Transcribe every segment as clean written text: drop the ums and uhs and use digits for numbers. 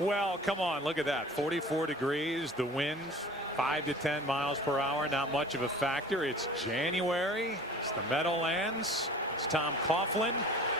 Well, come on, look at that. 44 degrees, the winds 5 to 10 miles per hour, not much of a factor. It's January, it's the Meadowlands, it's Tom Coughlin,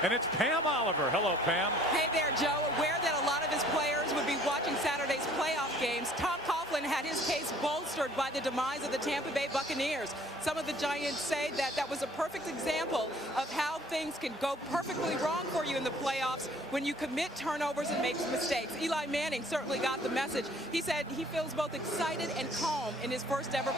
and it's Pam Oliver. Hello, Pam. Hey there, Joe. Aware that a lot of his players would be watching Saturday's playoff games, Tom Coughlin had his case bolstered by the demise of the Tampa Bay Buccaneers. Some of the Giants say that that was a perfect example of how things can go perfectly wrong for you in the playoffs when you commit turnovers and make mistakes. Eli Manning certainly got the message. He said he feels both excited and calm in his first ever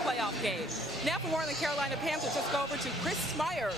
playoff game. Now for more on the Carolina Panthers, let's go over to Chris Myers.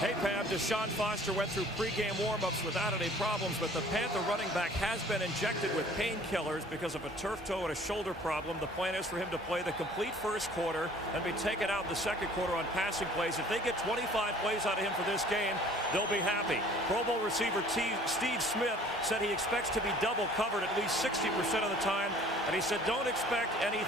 Hey, Pam, Deshaun Foster went through pregame warm-ups without any problems, but the Panther running back has been injected with painkillers because of a turf toe and a shoulder problem. The plan is for him to play the complete first quarter and be taken out in the second quarter on passing plays. If they get 25 plays out of him for this game, they'll be happy. Pro Bowl receiver Steve Smith said he expects to be double covered at least 60% of the time, and he said don't expect any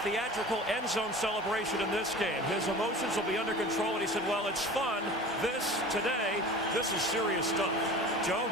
theatrical end zone celebration in this game. His emotions will be under control, and he said, well, it's fun. Today, this is serious stuff. Joe?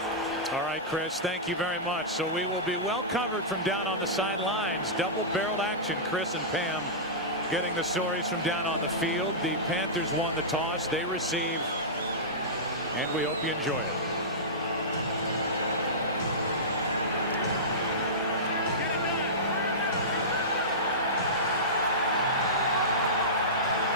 All right, Chris, thank you very much. So we will be well covered from down on the sidelines. Double-barreled action. Chris and Pam getting the stories from down on the field. The Panthers won the toss. They receive, and we hope you enjoy it.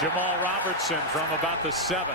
Jamal Robertson from about the 7.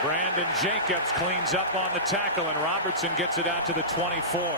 Brandon Jacobs cleans up on the tackle, and Robertson gets it out to the 24.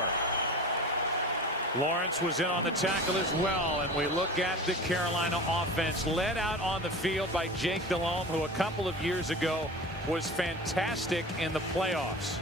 Lawrence was in on the tackle as well, and we look at the Carolina offense led out on the field by Jake Delhomme, who a couple of years ago was fantastic in the playoffs.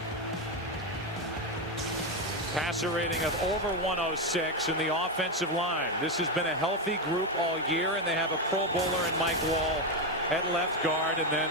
Passer rating of over 106 in the offensive line. This has been a healthy group all year, and they have a Pro Bowler in Mike Wall at left guard, and then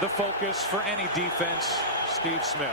the focus for any defense, Steve Smith.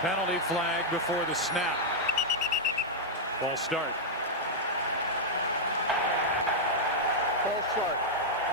Penalty flag before the snap. False start. False start.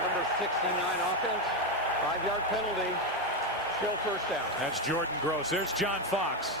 Number 69 offense. 5-yard penalty. Still first down. That's Jordan Gross. There's John Fox.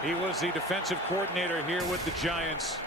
He was the defensive coordinator here with the Giants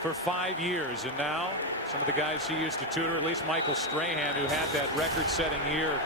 for 5 years, and now some of the guys he used to tutor, at least Michael Strahan, who had that record-setting year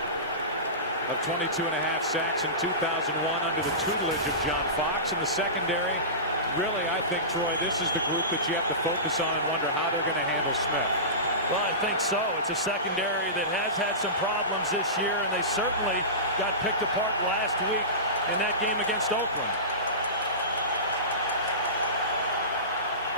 of 22.5 sacks in 2001 under the tutelage of John Fox. In the secondary, really, I think, Troy, this is the group that you have to focus on and wonder how they're going to handle Smith. Well, I think so. It's a secondary that has had some problems this year, and they certainly got picked apart last week in that game against Oakland.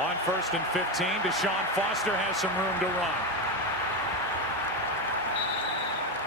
On 1st and 15, Deshaun Foster has some room to run.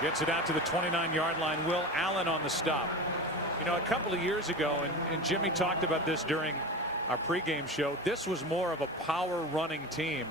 Gets it out to the 29-yard line. Will Allen on the stop. You know, a couple of years ago, and Jimmy talked about this during our pregame show, this was more of a power running team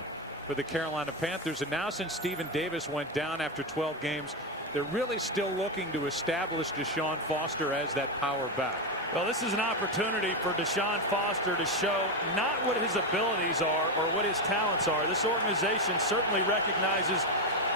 for the Carolina Panthers. And now since Stephen Davis went down after 12 games, they're really still looking to establish Deshaun Foster as that power back. Well, this is an opportunity for Deshaun Foster to show not what his abilities are or what his talents are. This organization certainly recognizes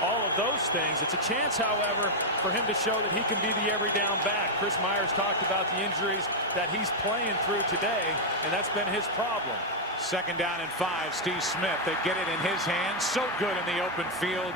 all of those things. It's a chance, however, for him to show that he can be the every down back. Chris Myers talked about the injuries that he's playing through today, and that's been his problem. 2nd down and 5. Steve Smith, they get it in his hands. So good in the open field.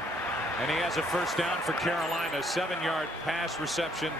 And he has a first down for Carolina. 7-yard pass reception.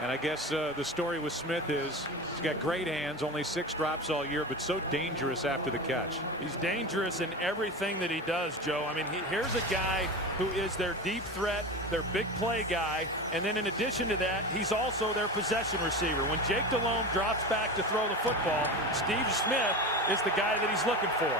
And I guess the story with Smith is he's got great hands, only 6 drops all year, but so dangerous after the catch. He's dangerous in everything that he does, Joe. I mean, here's a guy who is their deep threat, their big play guy, and then in addition to that, he's also their possession receiver. When Jake Delhomme drops back to throw the football, Steve Smith is the guy that he's looking for.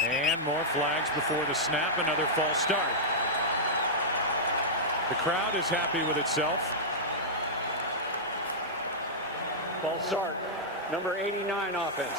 And more flags before the snap. Another false start. The crowd is happy with itself. False start. Number 89 offense.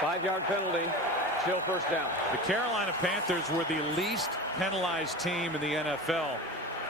5-yard penalty. Still first down. The Carolina Panthers were the least penalized team in the NFL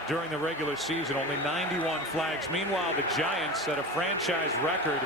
during the regular season, only 91 flags. Meanwhile, the Giants set a franchise record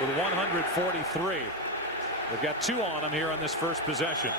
with 143. They've got 2 on them here on this first possession.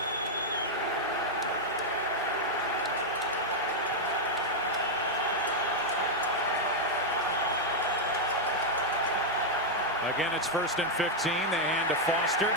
Again, it's 1st and 15. They hand to Foster.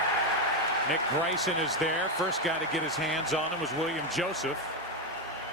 Nick Grayson is there. First guy to get his hands on him was William Joseph.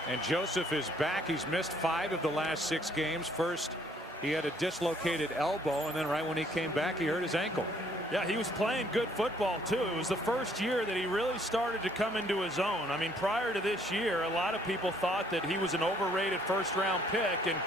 And Joseph is back. He's missed 5 of the last 6 games. First, he had a dislocated elbow, and then right when he came back, he hurt his ankle. Yeah, he was playing good football, too. It was the first year that he really started to come into his own. I mean, prior to this year, a lot of people thought that he was an overrated first-round pick, and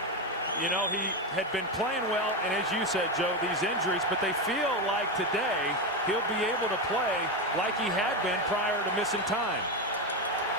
you know, he had been playing well, and as you said, Joe, these injuries, but they feel like today he'll be able to play like he had been prior to missing time.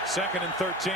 2nd and 13.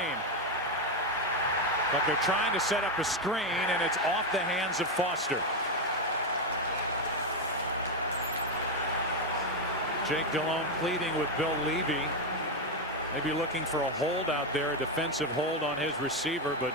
But they're trying to set up a screen, and it's off the hands of Foster. Jake Delhomme pleading with Bill Levy. Maybe looking for a hold out there, a defensive hold on his receiver, but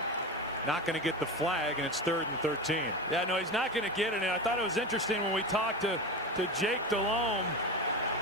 not going to get the flag, and it's 3rd and 13. Yeah, no, he's not going to get it. And I thought it was interesting when we talked to Jake Delhomme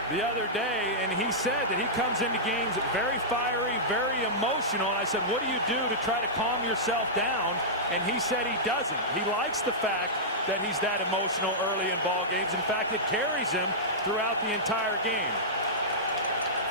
the other day, and he said that he comes into games very fiery, very emotional. And I said, what do you do to try to calm yourself down? And he said he doesn't. He likes the fact that he's that emotional early in ball games. In fact, it carries him throughout the entire game.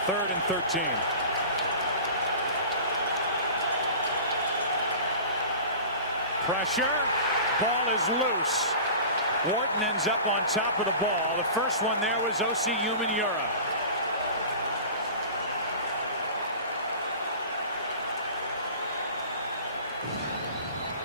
3rd and 13. Pressure. Ball is loose. Wharton ends up on top of the ball. The first one there was O.C. Umenyiora.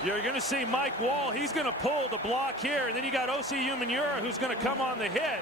You're going to see Mike Wall. He's going to pull the block here. And then you got O.C. Umenyiora who's going to come on the hit.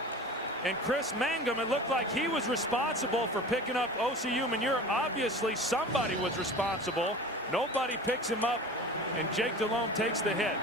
And Chris Mangum, it looked like he was responsible for picking up O.C. Umenyiora. Obviously, somebody was responsible. Nobody picks him up, and Jake Delhomme takes the hit.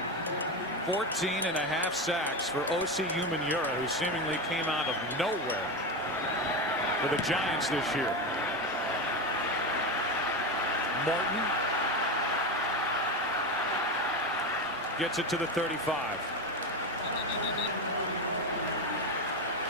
14.5 sacks for O.C. Umenyiora, who seemingly came out of nowhere for the Giants this year. Morton gets it to the 35.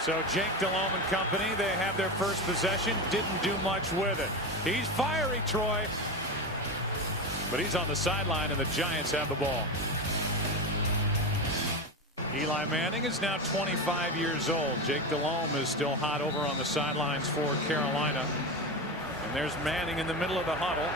So Jake Delhomme and company, they have their first possession. Didn't do much with it. He's fiery, Troy. But he's on the sideline, and the Giants have the ball. Eli Manning is now 25 years old. Jake Delhomme is still hot over on the sidelines for Carolina. And there's Manning in the middle of the huddle.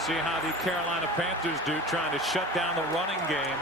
See how the Carolina Panthers do, trying to shut down the running game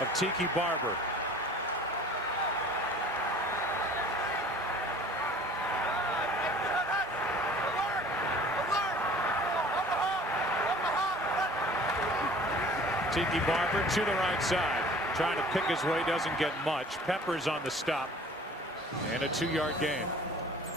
of Tiki Barber. Tiki Barber to the right side, trying to pick his way, doesn't get much. Peppers on the stop, and a 2-yard gain.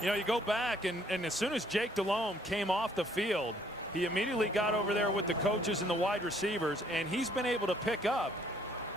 You know, you go back, and as soon as Jake Delhomme came off the field, he immediately got over there with the coaches and the wide receivers, and he's been able to pick up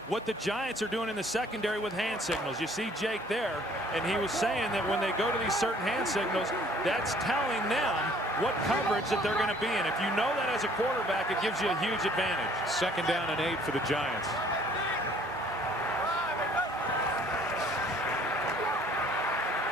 what the Giants are doing in the secondary with hand signals. You see Jake there, and he was saying that when they go to these certain hand signals, that's telling them what coverage that they're going to be in. If you know that as a quarterback, it gives you a huge advantage. 2nd down and 8 for the Giants.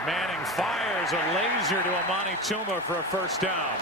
Manning fires a laser to Amani Tuma for a first down.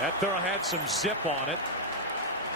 That throw had some zip on it.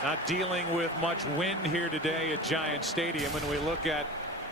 Not dealing with much wind here today at Giant Stadium. And we look at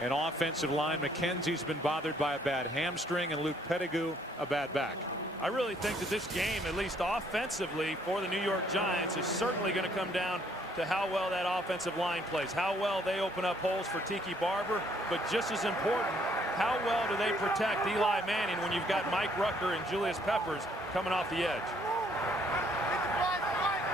an offensive line. McKenzie's been bothered by a bad hamstring, and Luke Pettigrew a bad back. I really think that this game, at least offensively for the New York Giants, is certainly going to come down to how well that offensive line plays, how well they open up holes for Tiki Barber, but just as important, how well do they protect Eli Manning when you've got Mike Rucker and Julius Peppers coming off the edge.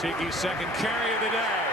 Tiki's 2nd carry of the day.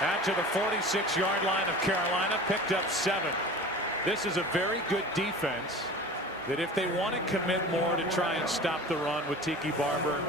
Out to the 46-yard line of Carolina, picked up 7. This is a very good defense that if they want to commit more to try and stop the run with Tiki Barber,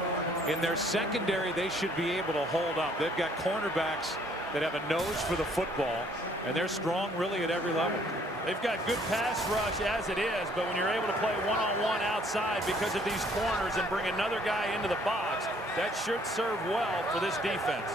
in their secondary they should be able to hold up. They've got cornerbacks that have a nose for the football, and they're strong really at every level. They've got good pass rush as it is, but when you're able to play one-on-one outside because of these corners and bring another guy into the box, that should serve well for this defense.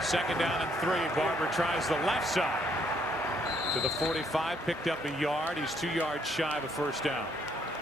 2nd down and 3. Barber tries the left side to the 45, picked up a yard. He's 2 yards shy of a 1st down.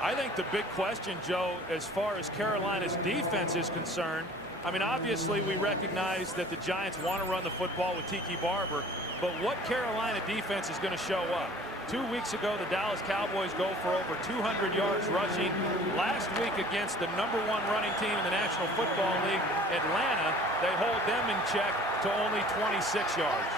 I think the big question, Joe, as far as Carolina's defense is concerned, I mean, obviously we recognize that the Giants want to run the football with Tiki Barber, but what Carolina defense is going to show up? 2 weeks ago, the Dallas Cowboys go for over 200 yards rushing. Last week against the #1 running team in the National Football League, Atlanta, they hold them in check to only 26 yards.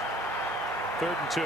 3rd and 2.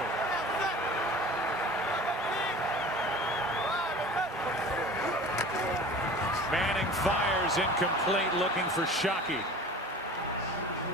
Manning fires incomplete, looking for Shockey.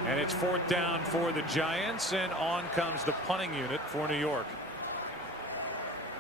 And it's 4th down for the Giants, and on comes the punting unit for New York.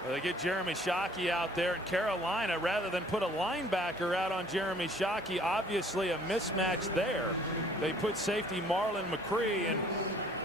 Well, they get Jeremy Shockey out there, and Carolina, rather than put a linebacker out on Jeremy Shockey, obviously a mismatch there. They put safety Marlon McCree, and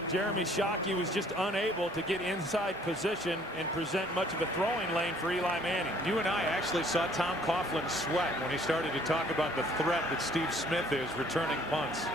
Jeremy Shockey was just unable to get inside position and present much of a throwing lane for Eli Manning. You and I actually saw Tom Coughlin sweat when he started to talk about the threat that Steve Smith is returning punts.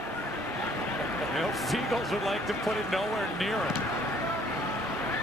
You know, Fiegels would like to put it nowhere near him.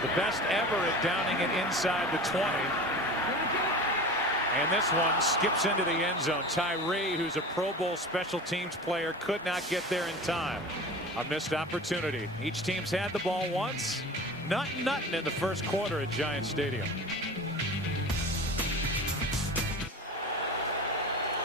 The best ever at downing it inside the 20. And this one skips into the end zone. Tyree, who's a Pro Bowl special teams player, could not get there in time. A missed opportunity. Each team's had the ball once. Nothing in the 1st quarter at Giant Stadium.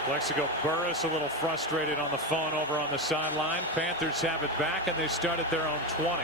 Plexico Burris a little frustrated on the phone over on the sideline. Panthers have it back, and they start at their own 20.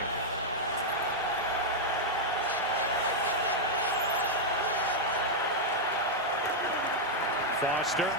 Foster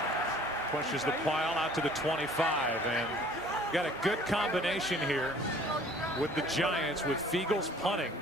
pushes the pile out to the 25, and got a good combination here with the Giants, with Fiegels punting,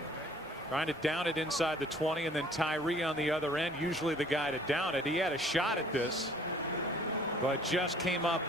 trying to down it inside the 20, and then Tyree on the other end, usually the guy to down it. He had a shot at this, but just came up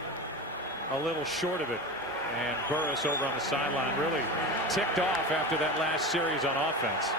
a little short of it. And Burris over on the sideline really ticked off after that last series on offense.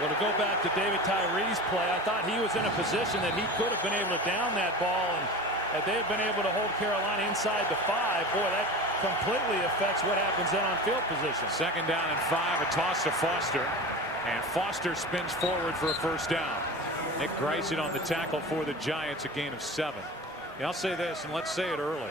Well, to go back to David Tyree's play, I thought he was in a position that he could have been able to down that ball, and if they had been able to hold Carolina inside the 5, boy, that completely affects what happens then on field position. 2nd down and 5, a toss to Foster, and Foster spins forward for a 1st down. Nick Greisen on the tackle for the Giants, a gain of 7. Yeah, I'll say this, and let's say it early.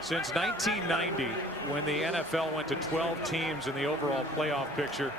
Since 1990, when the NFL went to 12 teams in the overall playoff picture,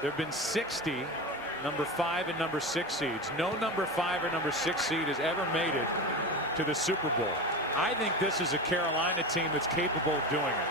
there have been 60 number 5 and number 6 seeds. No number 5 or number 6 seed has ever made it to the Super Bowl. I think this is a Carolina team that's capable of doing it.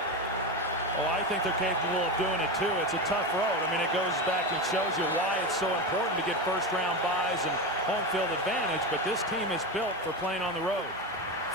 Oh, I think they're capable of doing it too. It's a tough road. I mean, it goes back and shows you why it's so important to get 1st-round buys and home field advantage, but this team is built for playing on the road.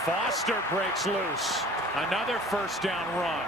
Foster breaks loose. Another 1st down run.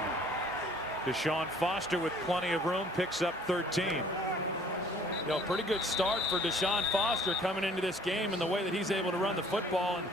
Deshaun Foster with plenty of room picks up 13. You know, pretty good start for Deshaun Foster coming into this game and the way that he's able to run the football. And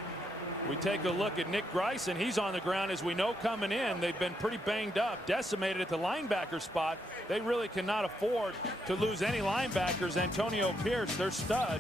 we take a look at Nick Greisen. He's on the ground, as we know, coming in. They've been pretty banged up, decimated at the linebacker spot. They really cannot afford to lose any linebackers. Antonio Pierce, their stud,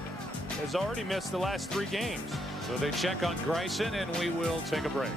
has already missed the last 3 games. So they check on Greisen, and we will take a break.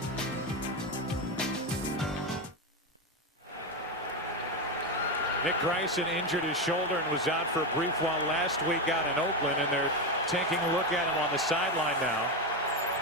Nick Greisen injured his shoulder and was out for a brief while last week out in Oakland, and they're taking a look at him on the sideline now.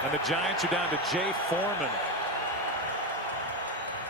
And the Giants are down to Jay Foreman,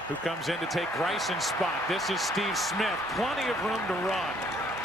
who comes in to take Greisen's spot. This is Steve Smith. Plenty of room to run.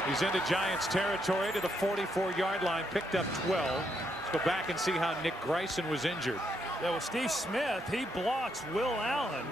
He's into Giants territory to the 44-yard line, picked up 12. Let's go back and see how Nick Greisen was injured. Yeah, well, Steve Smith, he blocks Will Allen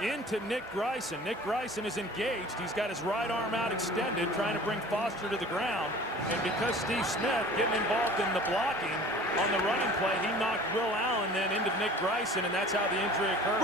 into Nick Greisen. Nick Greisen is engaged. He's got his right arm out extended, trying to bring Foster to the ground. And because Steve Smith getting involved in the blocking on the running play, he knocked Will Allen then into Nick Greisen, and that's how the injury occurred.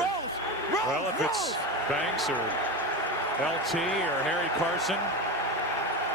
Well, if it's Banks or LT or Harry Carson,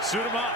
suit him up.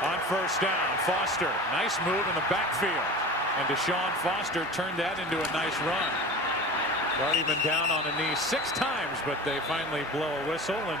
On 1st down, Foster, nice move in the backfield. And Deshaun Foster turned that into a nice run. Already been down on a knee 6 times, but they finally blow a whistle, and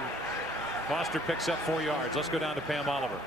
Foster picks up 4 yards. Let's go down to Pam Oliver.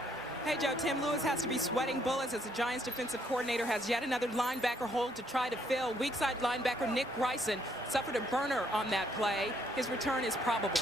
Hey, Joe, Tim Lewis has to be sweating bullets as the Giants defensive coordinator has yet another linebacker hold to try to fill. Weak side linebacker Nick Bryson suffered a burner on that play. His return is probable.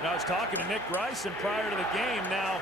And I was talking to Nick Bryson prior to the game. Now,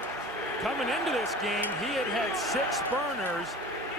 coming into this game, he had 6 burners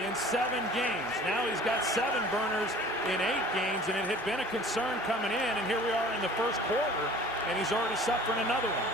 in 7 games. Now he's got 7 burners in 8 games, and it had been a concern coming in, and here we are in the first quarter, and he's already suffering another one.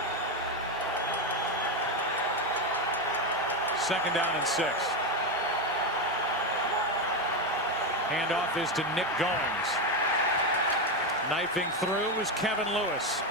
2nd down and 6. Handoff is to Nick Goings. Knifing through was Kevin Lewis.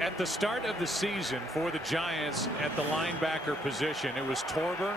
At the start of the season for the Giants at the linebacker position, it was Torber,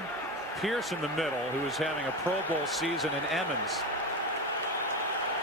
Pierce in the middle, who was having a Pro Bowl season, and Emmons.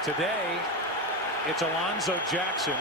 Today, it's Alonzo Jackson,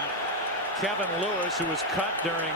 Kevin Lewis, who was cut during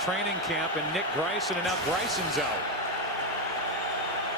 training camp, and Nick Bryson, and now Bryson's out.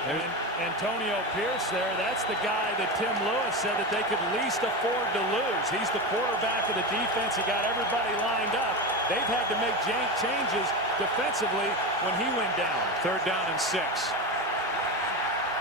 And Antonio Pierce there, that's the guy that Tim Lewis said that they could least afford to lose. He's the quarterback of the defense. He got everybody lined up. They've had to make changes defensively when he went down. 3rd down and 6.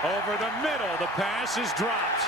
Over the middle, the pass is dropped.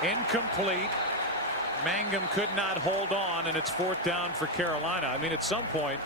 Incomplete. Mangum could not hold on, and it's 4th down for Carolina. I mean, at some point,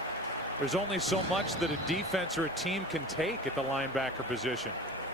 there's only so much that a defense or a team can take at the linebacker position.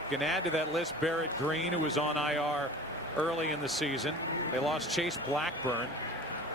You can add to that list Barrett Green, who was on IR early in the season. They lost Chase Blackburn.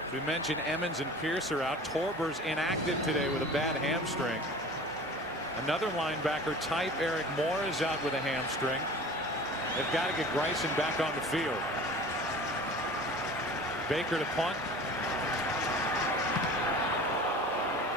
As we mentioned, Emmons and Pierce are out. Torber's inactive today with a bad hamstring. Another linebacker type, Eric Moore, is out with a hamstring. They've got to get Bryson back on the field. Baker to punt.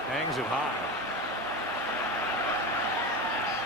Hangs it high.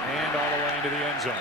And all the way into the end zone.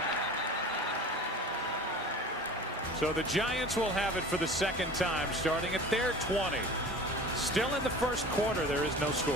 So the Giants will have it for the 2nd time, starting at their 20. Still in the first quarter, there is no score.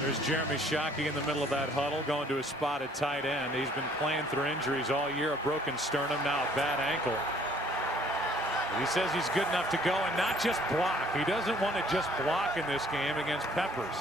There's Jeremy Shockey in the middle of that huddle, going to a spot at tight end. He's been playing through injuries all year, a broken sternum, now a bad ankle. He says he's good enough to go and not just block. He doesn't want to just block in this game against Peppers.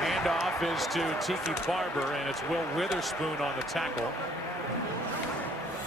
Handoff is to Tiki Barber, and it's Will Witherspoon on the tackle.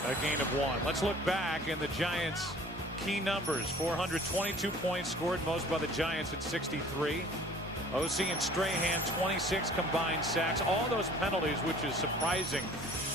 A gain of 1. Let's look back in the Giants' key numbers. 422 points scored, most by the Giants at 63. OC and Strahan 26 combined sacks. All those penalties, which is surprising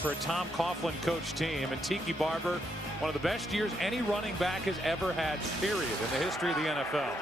for a Tom Coughlin coach team. And Tiki Barber, one of the best years any running back has ever had, period, in the history of the NFL.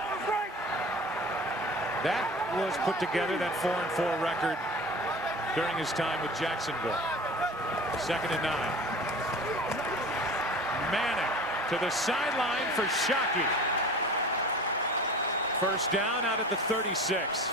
That was put together, that 4-4 record, during his time with Jacksonville. 2nd and 9. Manning to the sideline for Shockey. 1st down out at the 36.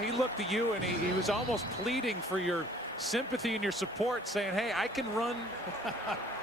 He looked at you and he was almost pleading for your sympathy and your support, saying, hey, I can run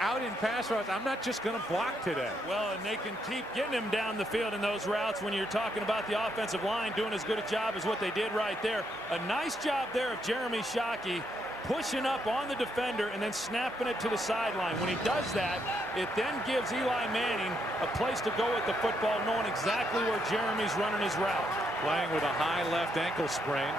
out in pass routes. I'm not just going to block today. Well, and they can keep getting him down the field in those routes when you're talking about the offensive line doing as good a job as what they did right there. A nice job there of Jeremy Shockey pushing up on the defender and then snapping it to the sideline. When he does that, it then gives Eli Manning a place to go with the football, knowing exactly where Jeremy's running his route. Playing with a high left ankle sprain.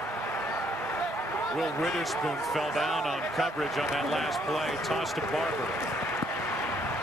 Will Witherspoon fell down on coverage on that last play, tossed to Barber.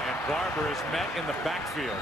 And Barber is met in the backfield.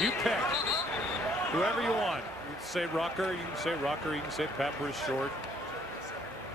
You pick whoever you want. You can say Rucker, you can say Rucker, you can say Peppers, Short,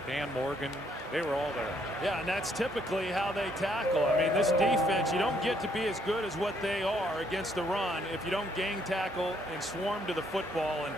Dan Morgan. They were all there. Yeah, and that's typically how they tackle. I mean, this defense, you don't get to be as good as what they are against the run if you don't gang tackle and swarm to the football. And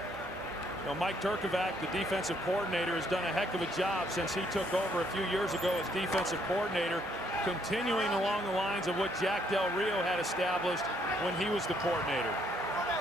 you know, Mike Turkovac, the defensive coordinator, has done a heck of a job since he took over a few years ago as defensive coordinator, continuing along the lines of what Jack Del Rio had established when he was the coordinator.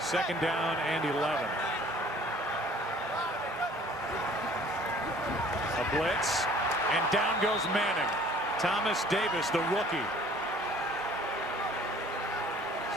2nd down and 11. A blitz, and down goes Manning. Thomas Davis, the rookie.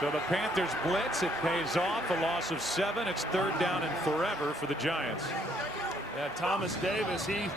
So the Panthers blitz. It pays off. A loss of 7. It's 3rd down and forever for the Giants. Yeah, Thomas Davis, the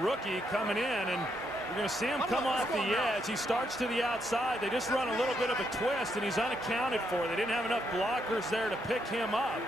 rookie coming in, and you're going to see him come off the edge. He starts to the outside. They just run a little bit of a twist, and he's unaccounted for. They didn't have enough blockers there to pick him up.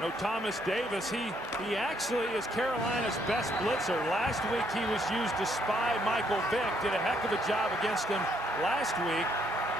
No, Thomas Davis, he actually is Carolina's best blitzer. Last week he was used to spy Michael Vick. Did a heck of a job against him last week.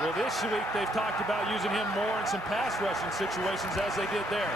Well, this week they've talked about using him more in some pass rushing situations as they did there.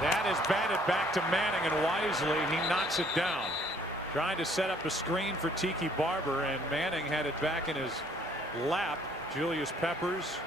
That is batted back to Manning, and wisely he knocks it down. Trying to set up a screen for Tiki Barber, and Manning had it back in his lap. Julius Peppers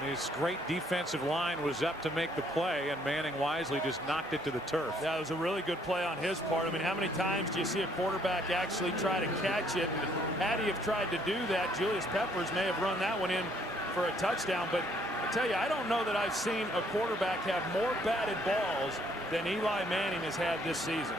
and his great defensive line was up to make the play, and Manning wisely just knocked it to the turf. Yeah, it was a really good play on his part. I mean, how many times do you see a quarterback actually try to catch it? And had he have tried to do that, Julius Peppers may have run that one in for a touchdown. But I tell you, I don't know that I've seen a quarterback have more batted balls than Eli Manning has had this season.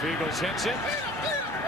Fiegels hits it,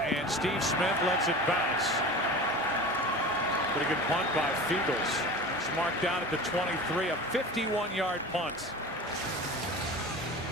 and Steve Smith lets it bounce. Pretty good punt by Fiegels. It's marked down at the 23, a 51-yard punt.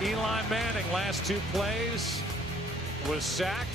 Eli Manning, last 2 plays, was sacked,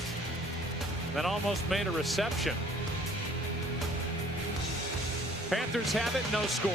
then almost made a reception. Panthers have it, no score.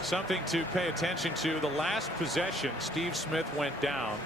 Something to pay attention to. The last possession, Steve Smith went down.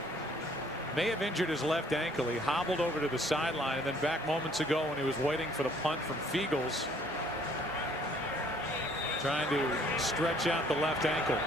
May have injured his left ankle. He hobbled over to the sideline, and then back moments ago when he was waiting for the punt from Fiegels, trying to stretch out the left ankle.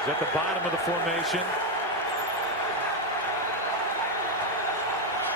He's at the bottom of the formation.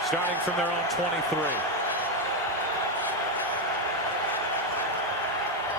Starting from their own 23.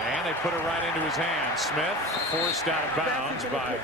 And they put it right into his hands. Smith forced out of bounds by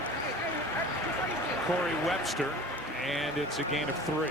Corey Webster, and it's a gain of 3.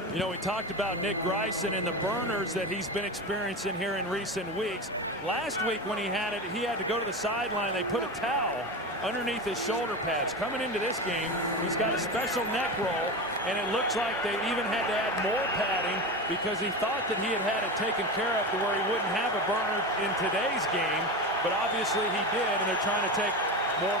You know, we talked about Nick Greisen and the burners that he's been experiencing here in recent weeks. Last week when he had it, he had to go to the sideline. They put a towel underneath his shoulder pads. Coming into this game, he's got a special neck roll, and it looks like they even had to add more padding because he thought that he had it taken care of to where he wouldn't have a burner in today's game. But obviously he did, and they're trying to take more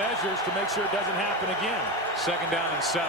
measures to make sure it doesn't happen again. 2nd down and 7.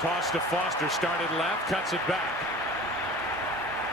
Toss to Foster, started left, cuts it back.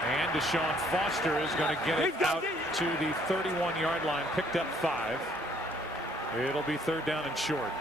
And Deshaun Foster is going to get it out to the 31-yard line, picked up 5. It'll be 3rd down and short.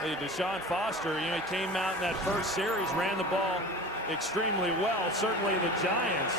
Hey, Deshaun Foster, you know, he came out in that first series, ran the ball extremely well. Certainly the Giants,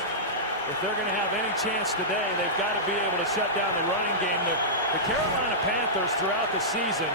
if they're going to have any chance today, they've got to be able to shut down the running game. The Carolina Panthers throughout the season,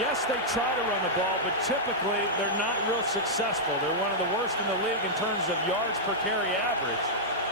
yes, they try to run the ball, but typically they're not real successful. They're one of the worst in the league in terms of yards per carry average.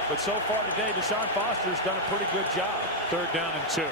But so far today, Deshaun Foster's done a pretty good job. 3rd down and 2.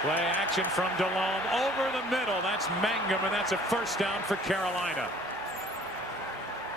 Play action from Delhomme over the middle. That's Mangum, and that's a 1st down for Carolina.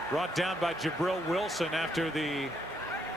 Brought down by Jabril Wilson after the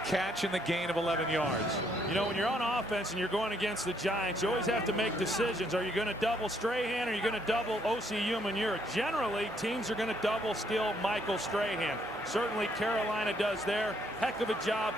catch and the gain of 11 yards. You know, when you're on offense and you're going against the Giants, you always have to make decisions. Are you going to double Strahan, or are you going to double O.C. Umenyiora? Generally, teams are going to double still Michael Strahan. Certainly Carolina does their heck of a job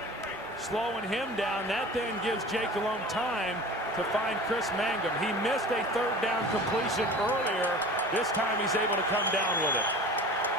slowing him down. That then gives Jake Delhomme time to find Chris Mangum. He missed a 3rd down completion earlier. This time he's able to come down with it.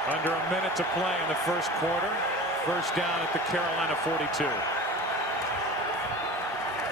Under a minute to play in the 1st quarter. 1st down at the Carolina 42.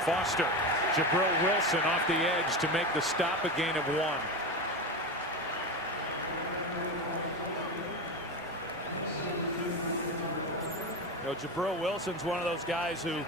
Foster, Jabril Wilson off the edge to make the stop, a gain of 1. You know, Jabril Wilson's one of those guys who,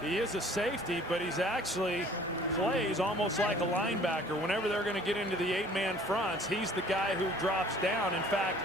he is a safety, but he's actually plays almost like a linebacker. Whenever they're going to get into the 8-man fronts, he's the guy who drops down. In fact,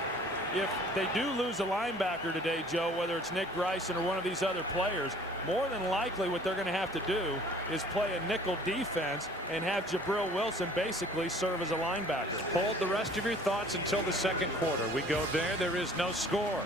if they do lose a linebacker today, Joe, whether it's Nick Greisen or one of these other players, more than likely what they're going to have to do is play a nickel defense and have Jabril Wilson basically serve as a linebacker. Hold the rest of your thoughts until the 2nd quarter. We go there. There is no score.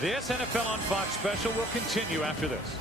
This NFL on Fox special will continue after this.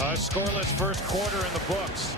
A scoreless first quarter in the books.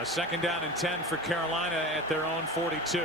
A second down and 10 for Carolina at their own 42.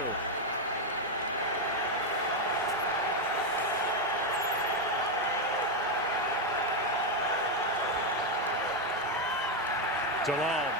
Delhomme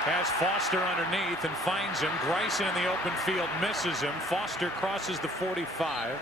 has Foster underneath and finds him. Grayson in the open field misses him. Foster crosses the 45.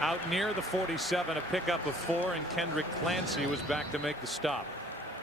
Out near the 47, a pickup of 4, and Kendrick Clancy was back to make the stop.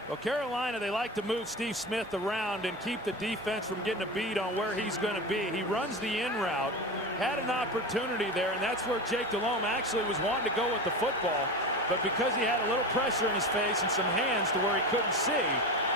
Well, Carolina, they like to move Steve Smith around and keep the defense from getting a beat on where he's going to be. He runs the in route, had an opportunity there, and that's where Jake Delhomme actually was wanting to go with the football. But because he had a little pressure in his face and some hands to where he couldn't see,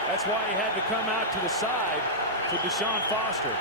that's why he had to come out to the side to Deshaun Foster.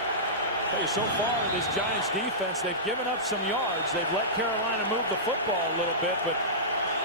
So far, this Giants defense, they've given up some yards. They've let Carolina move the football a little bit, but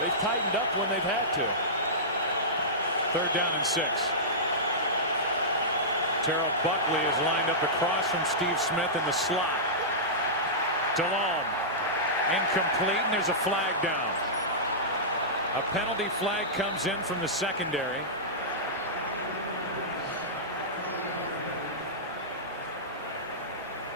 they've tightened up when they've had to. Third down and 6. Terrell Buckley is lined up across from Steve Smith in the slot. Delhomme incomplete, and there's a flag down. A penalty flag comes in from the secondary.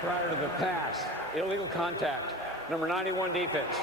Prior to the pass, illegal contact, number 91 defense.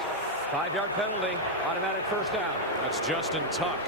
5-yard penalty, automatic first down. That's Justin Tuck.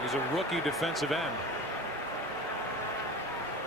He's a rookie defensive end.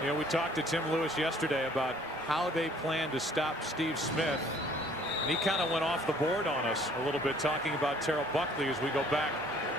You know, we talked to Tim Lewis yesterday about how they plan to stop Steve Smith, and he kind of went off the board on us a little bit, talking about Terrell Buckley as we go back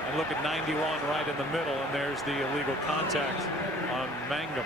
and look at 91 right in the middle, and there's the illegal contact on Mangum.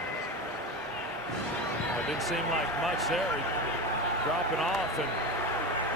It didn't seem like much there. He dropping off, and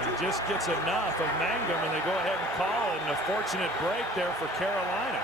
he just gets enough of Mangum, and they go ahead and call it. And a fortunate break there for Carolina.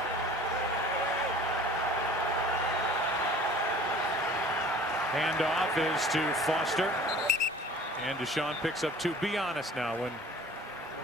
Handoff is to Foster, and Deshaun picks up 2. Be honest now, when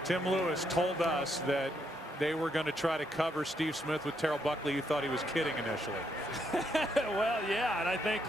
Tim Lewis told us that they were going to try to cover Steve Smith with Terrell Buckley, you thought he was kidding initially. Well, yeah, and I think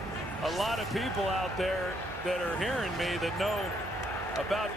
a lot of people out there that are hearing me that know about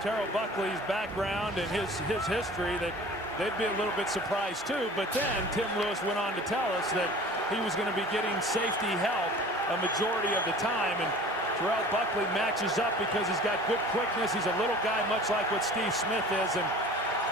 Terrell Buckley's background and his history, that they'd be a little bit surprised too. But then Tim Lewis went on to tell us that he was going to be getting safety help a majority of the time, and Terrell Buckley matches up because he's got good quickness. He's a little guy, much like what Steve Smith is, and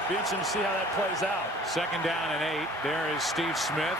be interesting to see how that plays out. Second down and 8. There is Steve Smith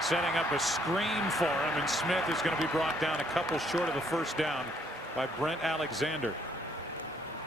setting up a screen for him, and Smith is going to be brought down a couple short of the first down by Brent Alexander.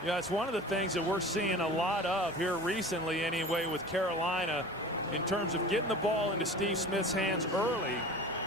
Yeah, it's one of the things that we're seeing a lot of here recently anyway with Carolina, in terms of getting the ball into Steve Smith's hands early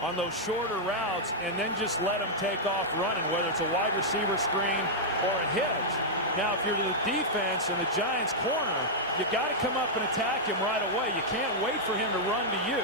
on those shorter routes and then just let him take off running, whether it's a wide receiver screen or a hitch. Now, if you're to the defense in the Giants corner, you got to come up and attack him right away. You can't wait for him to run to you,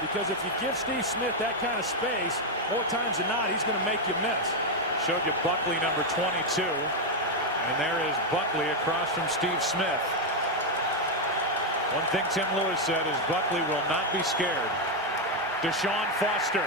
because if you give Steve Smith that kind of space, more times than not, he's going to make you miss. Showed you Buckley, number 22, and there is Buckley across from Steve Smith. One thing Tim Lewis said is Buckley will not be scared. Deshaun Foster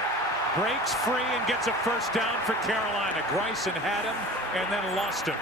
breaks free and gets a first down for Carolina. Grayson had him and then lost him.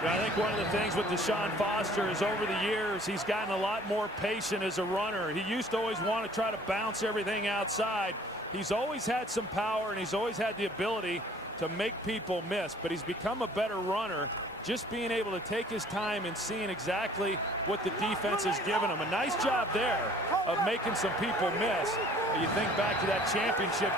Yeah, I think one of the things with Deshaun Foster is over the years he's gotten a lot more patient as a runner. He used to always want to try to bounce everything outside. He's always had some power, and he's always had the ability to make people miss, but he's become a better runner, just being able to take his time and seeing exactly what the defense has given him. A nice job there of making some people miss. You think back to that championship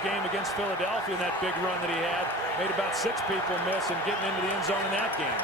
game against Philadelphia and that big run that he had, made about 6 people miss and getting into the end zone in that game.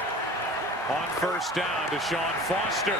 On first down, Deshaun Foster,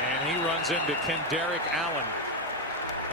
and he runs into Kendrick Allen,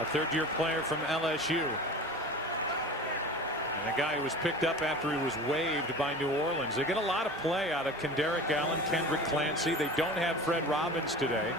a third-year player from LSU. And a guy who was picked up after he was waived by New Orleans. They get a lot of play out of Kendrick Allen, Kendrick Clancy. They don't have Fred Robbins today.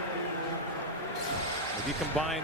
If you combine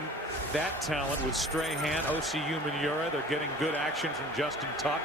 that talent with Strahan, O.C. Umenyiora. They're getting good action from Justin Tuck.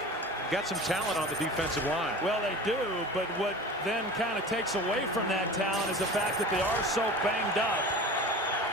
Got some talent on the defensive line. Well, they do, but what then kind of takes away from that talent is the fact that they are so banged up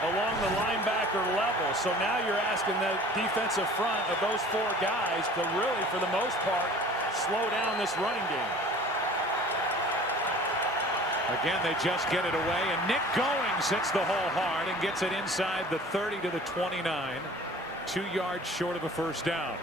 along the linebacker level. So now you're asking the defensive front of those 4 guys to really, for the most part, slow down this running game. Again, they just get it away, and Nick Goings hits the hole hard and gets it inside the 30 to the 29, 2 yards short of a first down.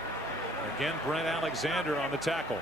Again, Brent Alexander on the tackle.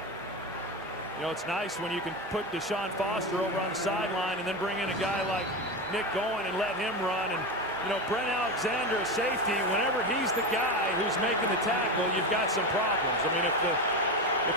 You know, it's nice when you can put Deshaun Foster over on the sideline and then bring in a guy like Nick Goings and let him run. And, you know, Brent Alexander, a safety, whenever he's the guy who's making the tackle, you've got some problems. I mean, if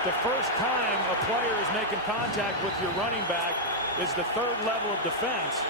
the first time a player is making contact with your running back is the 3rd level of defense,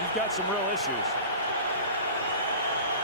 you've got some real issues.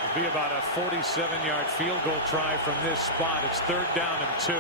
It'll be about a 47-yard field goal try from this spot. It's 3rd down and 2.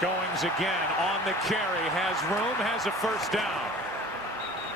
Goings again on the carry, has room, has a first down.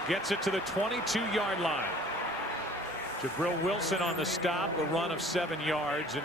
Gets it to the 22-yard line. Jabril Wilson on the stop, a run of 7 yards. And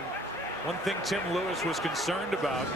one thing Tim Lewis was concerned about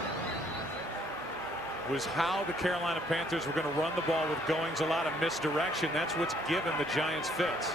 was how the Carolina Panthers were going to run the ball with Goings. A lot of misdirection. That's what's given the Giants fits.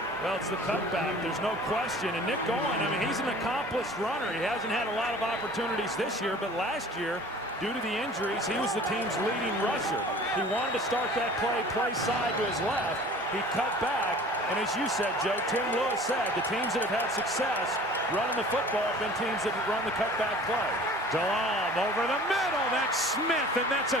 Well, it's the cutback. There's no question. And Nick Goings, I mean, he's an accomplished runner. He hasn't had a lot of opportunities this year, but last year, due to the injuries, he was the team's leading rusher. He wanted to start that play side to his left. He cut back, and as you said, Joe, Tim Lewis said, the teams that have had success running the football have been teams that run the cutback play. DeLome over the middle. That's Smith, and that's a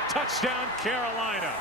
touchdown, Carolina.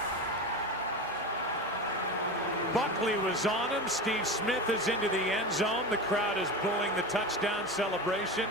Buckley was on him. Steve Smith is into the end zone. The crowd is booing the touchdown celebration,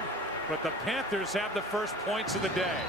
but the Panthers have the first points of the day.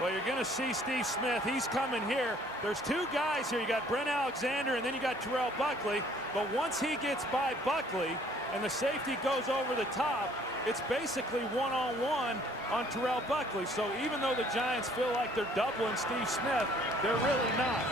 Well, you're going to see Steve Smith. He's coming here. There's 2 guys here. You got Brent Alexander, and then you got Terrell Buckley. But once he gets by Buckley and the safety goes over the top, it's basically one-on-one on Terrell Buckley. So even though the Giants feel like they're doubling Steve Smith, they're really not.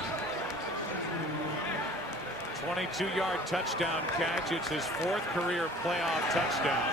22-yard touchdown catch. It's his 4th career playoff touchdown.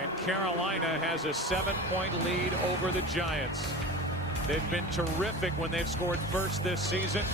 And Carolina has a 7-point lead over the Giants. They've been terrific when they've scored first this season.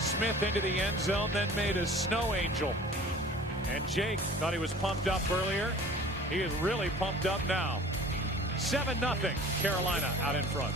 Smith into the end zone, then made a snow angel. And Jake thought he was pumped up earlier. He is really pumped up now. 7-0 Carolina out in front.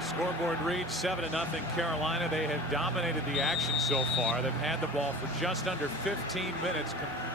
Scoreboard reads 7-0 Carolina. They have dominated the action so far. They've had the ball for just under 15 minutes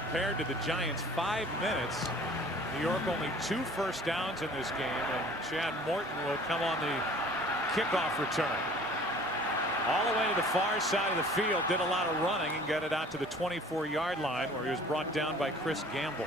compared to the Giants 5 minutes. New York only 2 first downs in this game, and Chad Morton will come on the kickoff return. All the way to the far side of the field, did a lot of running and got it out to the 24-yard line where he was brought down by Chris Gamble.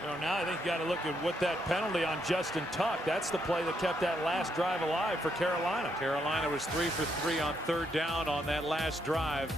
You know, now I think you got to look at what that penalty on Justin Tuck. That's the play that kept that last drive alive for Carolina. Carolina was 3 for 3 on 3rd down on that last drive.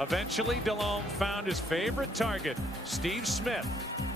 Eventually, DeLome found his favorite target, Steve Smith,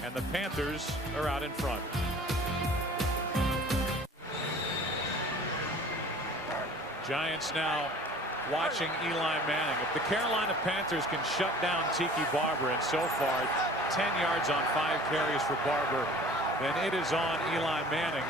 and the Panthers are out in front. Giants now watching Eli Manning. If the Carolina Panthers can shut down Tiki Barber, and so far 10 yards on 5 carries for Barber, then it is on Eli Manning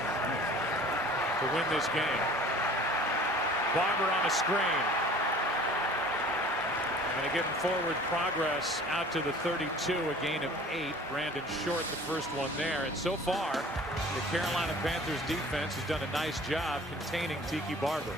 to win this game. Barber on a screen. And getting forward progress out to the 32, a gain of 8. Brandon Short, the first one there. And so far, the Carolina Panthers defense has done a nice job containing Tiki Barber.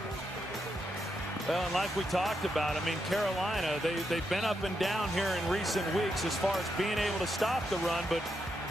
Well, and like we talked about, I mean, Carolina, they've been up and down here in recent weeks as far as being able to stop the run, but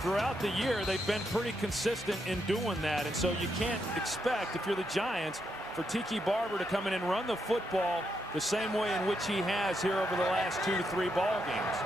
throughout the year, they've been pretty consistent in doing that. And so you can't expect, if you're the Giants, for Tiki Barber to come in and run the football the same way in which he has here over the last 2 to 3 ball games.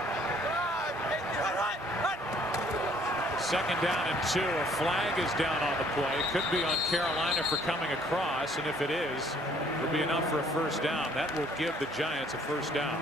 2nd down and 2. A flag is down on the play. Could be on Carolina for coming across, and if it is, it'll be enough for a first down. That will give the Giants a first down,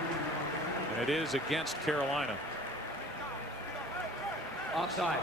and it is against Carolina. Offside.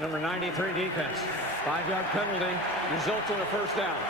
Number 93 defense. 5-yard penalty results in a first down.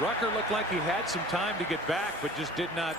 Rucker looked like he had some time to get back, but just did not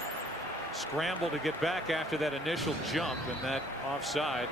scramble to get back after that initial jump, and that offside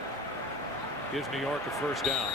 gives New York a first down.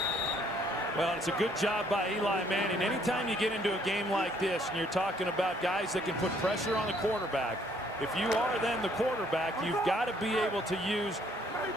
Well, it's a good job by Eli Manning. Anytime you get into a game like this and you're talking about guys that can put pressure on the quarterback, if you are then the quarterback, you've got to be able to use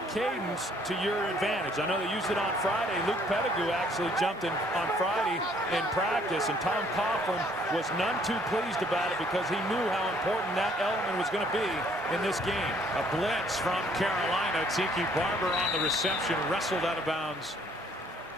cadence to your advantage. I know they used it on Friday. Luke Pettigrew actually jumped in on Friday in practice, and Tom Coughlin was none too pleased about it because he knew how important that element was going to be in this game. A blitz from Carolina. Tiki Barber on the reception, wrestled out of bounds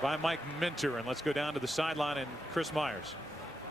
by Mike Minter. And let's go down to the sideline and Chris Myers.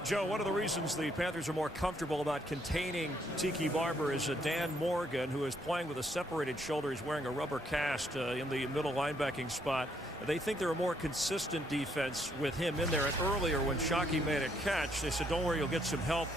Joe, one of the reasons the Panthers are more comfortable about containing Tiki Barber is Dan Morgan, who is playing with a separated shoulder. He's wearing a rubber cast in the middle linebacking spot. They think they're a more consistent defense with him in there. And earlier when Shockey made a catch, they said, don't worry, you'll get some help.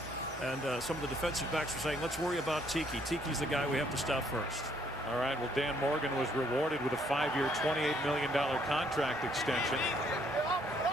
And some of the defensive backs were saying, let's worry about Tiki. Tiki's the guy we have to stop first. All right, well, Dan Morgan was rewarded with a 5-year, $28 million contract extension.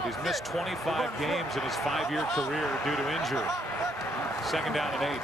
He's missed 25 games in his 5-year career due to injury. Second down and 8.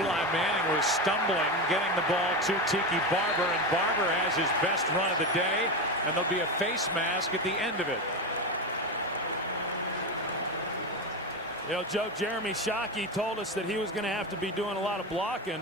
Eli Manning was stumbling, getting the ball to Tiki Barber, and Barber has his best run of the day, and there'll be a face mask at the end of it. You know, Joe, Jeremy Shockey told us that he was going to have to be doing a lot of blocking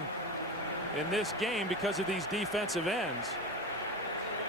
in this game because of these defensive ends.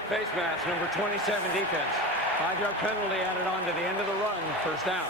Face mask, number 27 defense. 5-yard penalty added on to the end of the run. First down.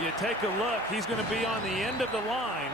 You take a look, he's going to be on the end of the line,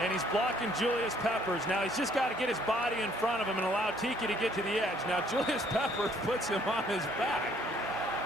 and he's blocking Julius Peppers. Now he's just got to get his body in front of him and allow Tiki to get to the edge. Now Julius Peppers puts him on his back,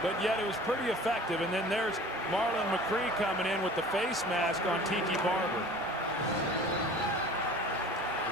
but yet it was pretty effective. And then there's Marlon McCree coming in with the face mask on Tiki Barber.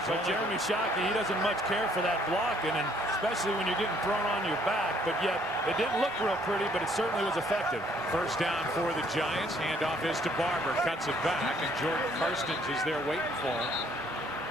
But Jeremy Shockey, he doesn't much care for that blocking, and especially when you're getting thrown on your back. But yet it didn't look real pretty, but it certainly was effective. First down for the Giants. Handoff is to Barber, cuts it back, and Jordan Karstens is there waiting for him.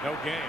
No gain.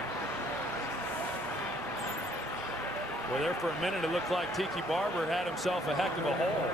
Well, there for a minute it looked like Tiki Barber had himself a heck of a hole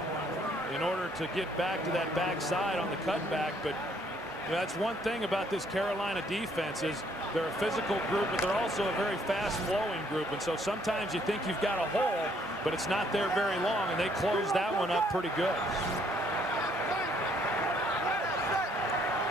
in order to get back to that backside on the cutback. But you know, that's one thing about this Carolina defense is they're a physical group, but they're also a very fast-flowing group. And so sometimes you think you've got a hole, but it's not there very long, and they closed that one up pretty good.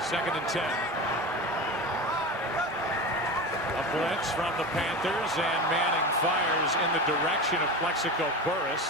Second and 10. A blitz from the Panthers, and Manning fires in the direction of Plexico Burris,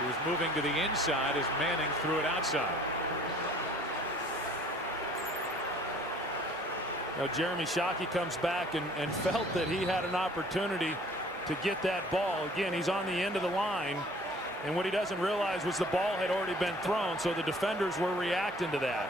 who was moving to the inside as Manning threw it outside. Now, Jeremy Shockey comes back and felt that he had an opportunity to get that ball. Again, he's on the end of the line, and what he doesn't realize was the ball had already been thrown, so the defenders were reacting to that.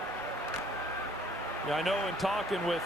Yeah, I know in talking with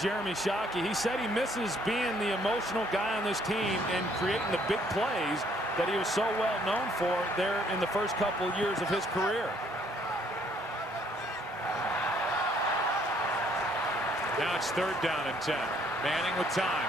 Jeremy Shockey, he said he misses being the emotional guy on this team and creating the big plays that he was so well known for there in the first couple of years of his career. Now it's third down and 10. Manning with time.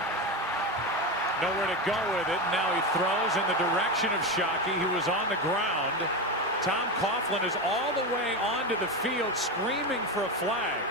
Nowhere to go with it. Now he throws in the direction of Shockey, who was on the ground. Tom Coughlin is all the way onto the field screaming for a flag.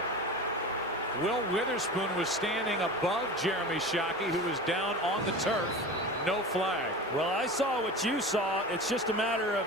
Will Witherspoon was standing above Jeremy Shockey, who was down on the turf. No flag. Well, I saw what you saw. It's just a matter of,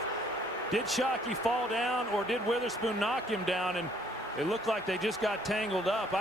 did Shockey fall down or did Witherspoon knock him down? And it looked like they just got tangled up.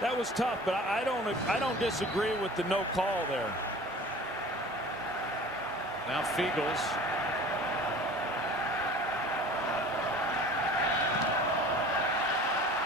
That was tough, but I don't disagree with the no call there. Now Fiegels.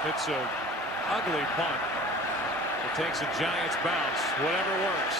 It's a ugly punt. It takes a Giants bounce. Whatever works.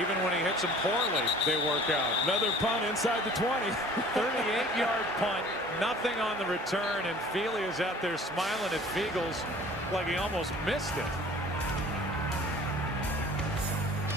Even when he hits them poorly, they work out. Another punt inside the 20. 38-yard punt. Nothing on the return, and Feely is out there smiling at Fiegels like he almost missed it.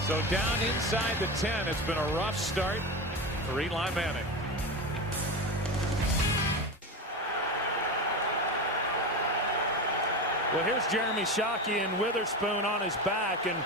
So down inside the 10. It's been a rough start for Eli Manning. Well, here's Jeremy Shockey and Witherspoon on his back, and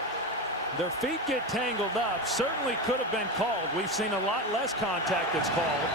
their feet get tangled up. Certainly could have been called. We've seen a lot less contact that's called.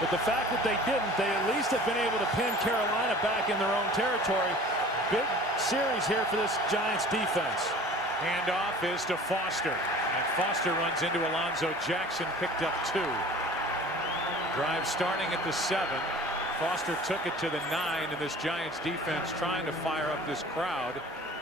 But the fact that they didn't, they at least have been able to pin Carolina back in their own territory. Big series here for this Giants defense. Handoff is to Foster. And Foster runs into Alonzo Jackson, picked up 2. Drive starting at the 7. Foster took it to the 9, and this Giants defense trying to fire up this crowd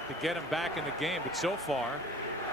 to get him back in the game. But so far,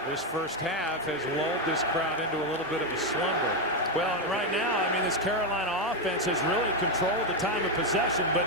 this first half has lulled this crowd into a little bit of a slumber. Well, and right now, I mean, this Carolina offense has really controlled the time of possession, but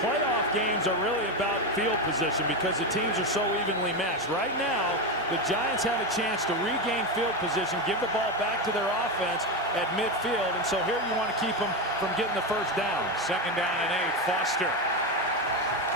playoff games are really about field position because the teams are so evenly matched. Right now, the Giants have a chance to regain field position, give the ball back to their offense at midfield, and so here you want to keep them from getting the first down. 2nd down and 8. Foster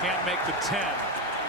can't make the 10.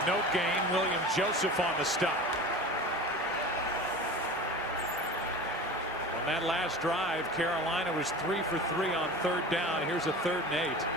No gain. William Joseph on the stop. On that last drive, Carolina was 3 for 3 on 3rd down. Here's a 3rd and 8.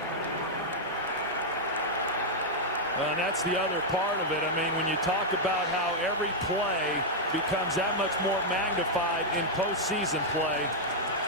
And that's the other part of it. I mean, when you talk about how every play becomes that much more magnified in postseason play,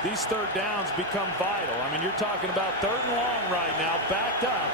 these 3rd downs become vital. I mean, you're talking about 3rd and long right now, backed up.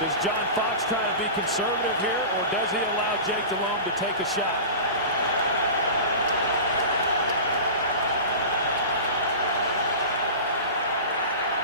Does John Fox try to be conservative here, or does he allow Jake Delhomme to take a shot?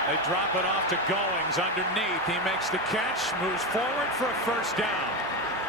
They drop it off to Goings underneath. He makes the catch, moves forward for a first down.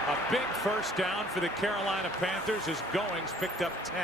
A big first down for the Carolina Panthers as Goings picked up 10.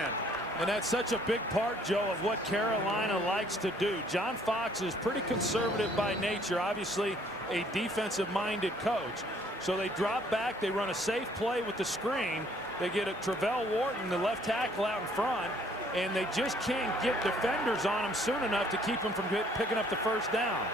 And that's such a big part, Joe, of what Carolina likes to do. John Fox is pretty conservative by nature, obviously a defensive-minded coach. So they drop back, they run a safe play with the screen. They get a Travell Wharton, the left tackle, out in front, and they just can't get defenders on him soon enough to keep him from picking up the first down.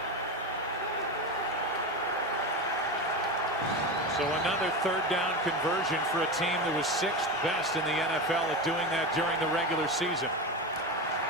So another 3rd down conversion for a team that was 6th best in the NFL at doing that during the regular season.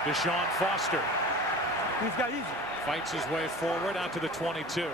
Deshaun Foster fights his way forward out to the 22.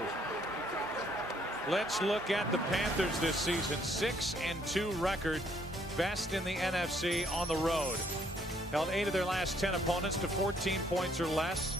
Let's look at the Panthers this season. 6-2 record, best in the NFC on the road. Held 8 of their last 10 opponents to 14 points or less.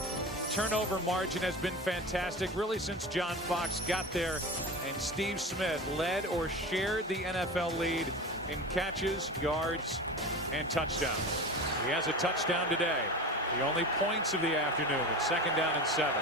Turnover margin has been fantastic really since John Fox got there, and Steve Smith led or shared the NFL lead in catches, yards, and touchdowns. He has a touchdown today. The only points of the afternoon at 2nd down and 7.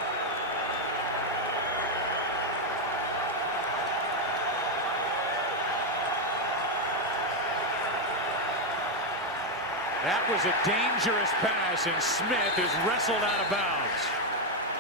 That was a dangerous pass, and Smith is wrestled out of bounds.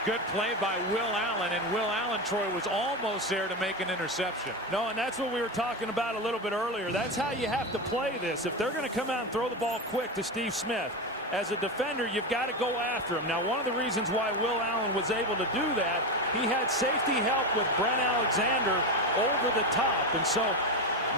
Good play by Will Allen, and Will Allen, Troy, was almost there to make an interception. No, and that's what we were talking about a little bit earlier. That's how you have to play this. If they're going to come out and throw the ball quick to Steve Smith, as a defender, you've got to go after him. Now, one of the reasons why Will Allen was able to do that, he had safety help with Brent Alexander over the top, and so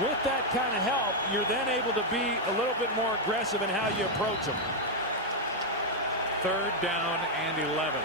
with that kind of help, you're then able to be a little bit more aggressive in how you approach them. 3rd down and 11.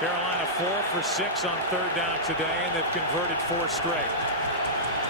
Carolina 4 for 6 on 3rd down today, and they've converted 4 straight.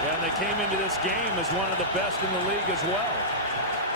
Yeah, and they came into this game as one of the best in the league as well.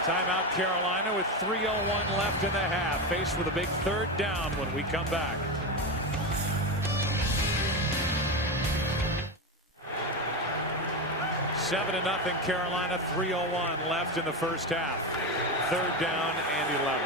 Timeout Carolina with 3:01 left in the half, faced with a big 3rd down when we come back. Seven to nothing Carolina, 3:01 left in the first half. 3rd down and 11.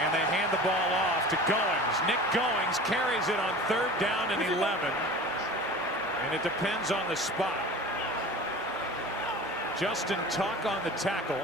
And they hand the ball off to Goings. Nick Goings carries it on 3rd down and 11. And it depends on the spot. Justin Tuck on the tackle.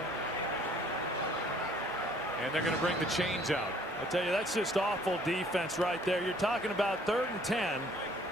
And they're going to bring the chains out. I tell you, that's just awful defense right there. You're talking about 3rd and 10.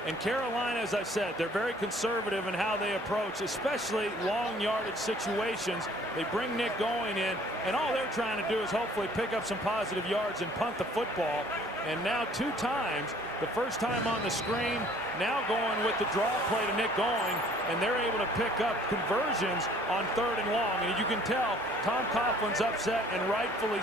And Carolina, as I said, they're very conservative in how they approach, especially long yardage situations. They bring Nick Going in, and all they're trying to do is hopefully pick up some positive yards and punt the football. And now 2 times, the first time on the screen, now going with the draw play to Nick Going, and they're able to pick up conversions on 3rd and long. And you can tell Tom Coughlin's upset, and rightfully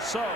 so.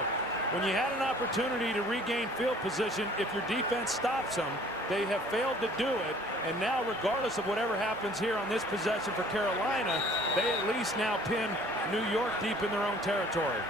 when you had an opportunity to regain field position, if your defense stops them, they have failed to do it. And now, regardless of whatever happens here on this possession for Carolina, they at least now pin New York deep in their own territory.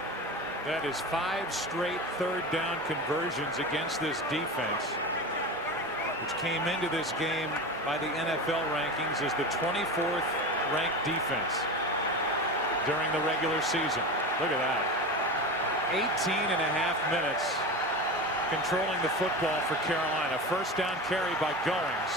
That is 5 straight third-down conversions against this defense, which came into this game by the NFL rankings as the 24th ranked defense during the regular season. Look at that. 18.5 minutes controlling the football for Carolina. First down carry by Goings,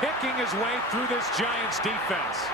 picking his way through this Giants defense.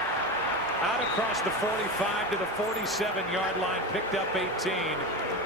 Out across the 45 to the 47-yard line, picked up 18,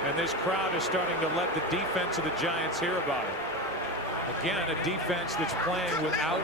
and this crowd is starting to let the defense of the Giants hear about it. Again, a defense that's playing without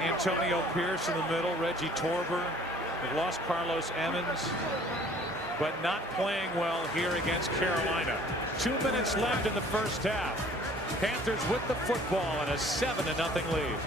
Antonio Pierce in the middle, Reggie Torber. They've lost Carlos Emmons, but not playing well here against Carolina. 2 minutes left in the first half. Panthers with the football and a 7-0 lead.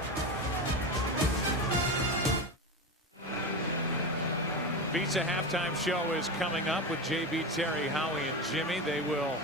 Pizza halftime show is coming up with JB, Terry, Howie, and Jimmy. They will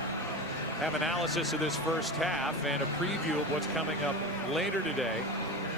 have analysis of this first half and a preview of what's coming up later today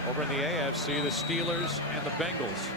over in the AFC, the Steelers and the Bengals.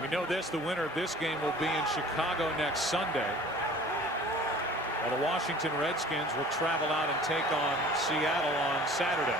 We know this, the winner of this game will be in Chicago next Sunday, while the Washington Redskins will travel out and take on Seattle on Saturday.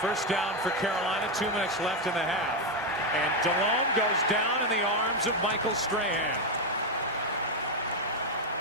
First down for Carolina, 2 minutes left in the half. And Delhomme goes down in the arms of Michael Strahan.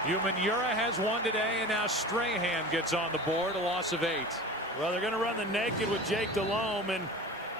Umenyiora has one today, and now Strahan gets on the board, a loss of 8. Well, they're going to run the naked with Jake Delhomme, and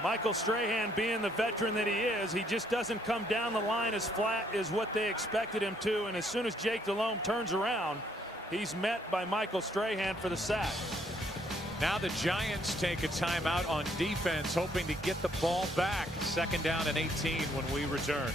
Michael Strahan, being the veteran that he is, he just doesn't come down the line as flat as what they expected him to. And as soon as Jake Delhomme turns around, he's met by Michael Strahan for the sack. Now the Giants take a timeout on defense, hoping to get the ball back. Second down and 18 when we return.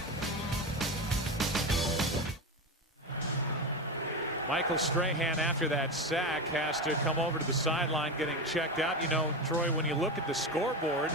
Michael Strahan, after that sack, has to come over to the sideline getting checked out. You know, Troy, when you look at the scoreboard,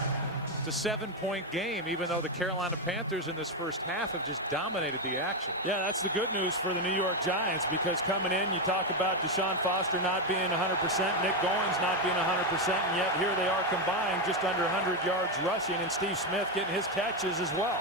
it's a 7-point game, even though the Carolina Panthers in this first half have just dominated the action. Yeah, that's the good news for the New York Giants, because coming in, you talk about Deshaun Foster not being 100%, Nick Goins not being 100%, and yet here they are combined just under 100 yards rushing, and Steve Smith getting his catches as well.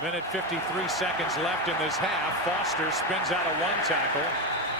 Minute 53 seconds left in this half. Foster spins out a one tackle.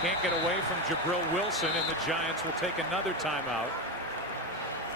Can't get away from Jabril Wilson, and the Giants will take another timeout.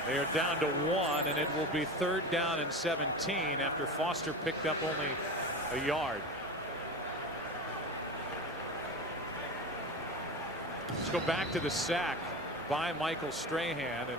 They are down to 1, and it will be third down and 17 after Foster picked up only a yard. Let's go back to the sack by Michael Strahan and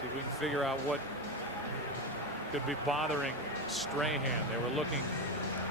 see if we can figure out what could be bothering Strahan. They were looking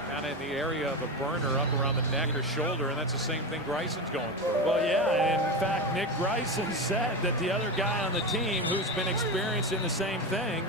kind of in the area of a burner up around the neck or shoulder, and that's the same thing Greison's going through. Well, yeah, and in fact, Nick Greison said that the other guy on the team who's been experiencing the same thing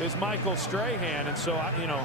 is Michael Strahan, and so, you know,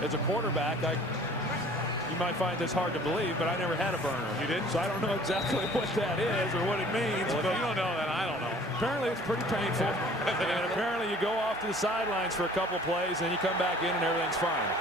as a quarterback, you might find this hard to believe, but I never had a burner. You didn't? So I don't know exactly what that is or what it means. Well, if you don't know that, I don't know. Apparently it's pretty painful. And apparently you go off to the sidelines for a couple plays and you come back in and everything's fine.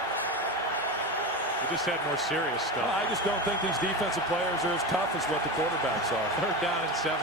You just had more serious stuff. Well, I just don't think these defensive players are as tough as what the quarterbacks are. Third down and 17.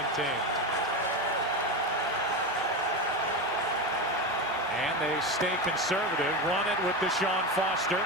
And they stay conservative. Run it with Deshaun Foster.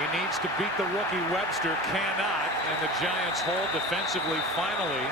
He needs to beat the rookie Webster. Cannot. And the Giants hold defensively finally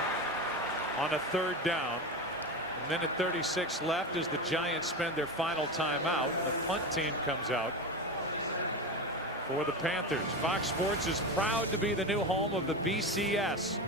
on a third down. A minute 36 left as the Giants spend their final timeout. The punt team comes out for the Panthers. Fox Sports is proud to be the new home of the BCS,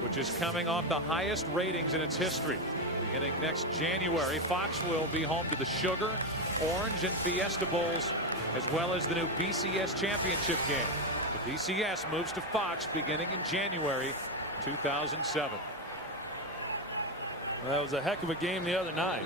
which is coming off the highest ratings in its history. Beginning next January, Fox will be home to the Sugar, Orange, and Fiesta Bowls, as well as the new BCS championship game. The BCS moves to Fox beginning in January 2007. Well, that was a heck of a game the other night.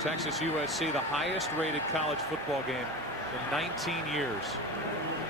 Texas USC, the highest rated college football game in 19 years.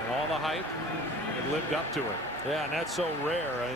And all the hype, it lived up to it. Yeah, and that's so rare.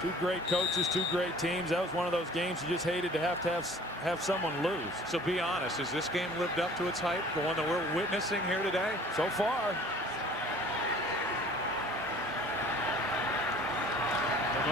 Two great coaches, two great teams. That was one of those games you just hated to have someone lose. So be honest, has this game lived up to its hype, the one that we're witnessing here today? So far.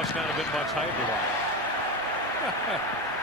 must not have been much height required.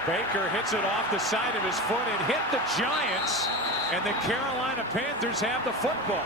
Baker hits it off the side of his foot. It hit the Giants, and the Carolina Panthers have the football.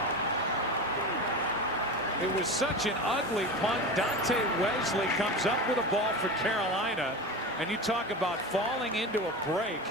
It was such an ugly punt. Dante Wesley comes up with a ball for Carolina, and you talk about falling into a break.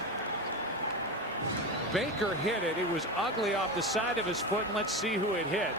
Baker hit it. It was ugly off the side of his foot, and let's see who it hit.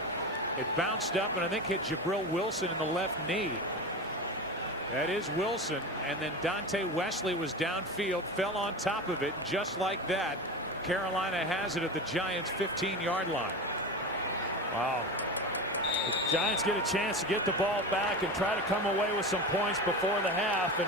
It bounced up and I think hit Jabril Wilson in the left knee. That is Wilson, and then Dante Wesley was downfield, fell on top of it, just like that. Carolina has it at the Giants' 15-yard line. Wow. The Giants get a chance to get the ball back and try to come away with some points before the half, and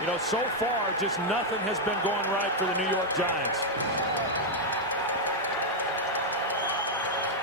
you know, so far just nothing has been going right for the New York Giants.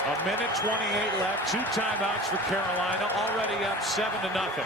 A minute 28 left, 2 timeouts for Carolina, already up 7-0.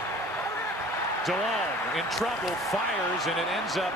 DeLome in trouble, fires, and it ends up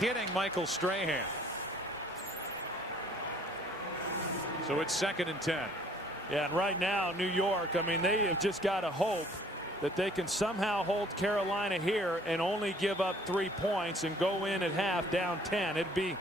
hitting Michael Strahan. So it's 2nd and 10. Yeah, and right now New York, I mean, they have just got to hope that they can somehow hold Carolina here and only give up 3 points and go in at half down 10. It'd be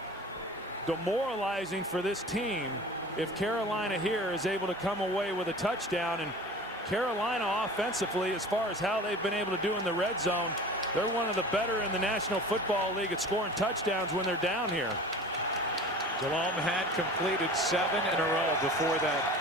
demoralizing for this team if Carolina here is able to come away with a touchdown. And Carolina offensively, as far as how they've been able to do in the red zone, they're one of the better in the National Football League at scoring touchdowns when they're down here. DeLome had completed 7 in a row before that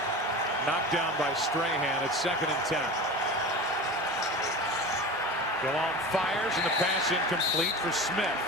knockdown by Strahan. It's 2nd and 10. DeLome fires, and the pass incomplete for Smith.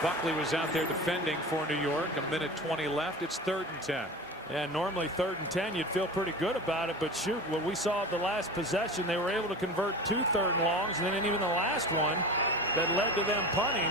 Buckley was out there defending for New York. A minute 20 left. It's 3rd and 10. Yeah, normally 3rd and 10, you'd feel pretty good about it, but shoot, what we saw of the last possession, they were able to convert 2 3rd and longs, and then even the last one that led to them punting,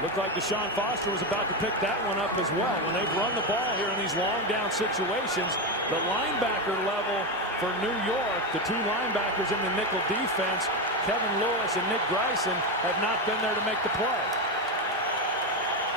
looked like Deshaun Foster was about to pick that one up as well. When they've run the ball here in these long down situations, the linebacker level for New York, the 2 linebackers in the nickel defense, Kevin Lewis and Nick Grayson, have not been there to make the play.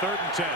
3rd and 10.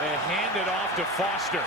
They hand it off to Foster.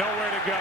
Nowhere to go.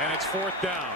And it's 4th down.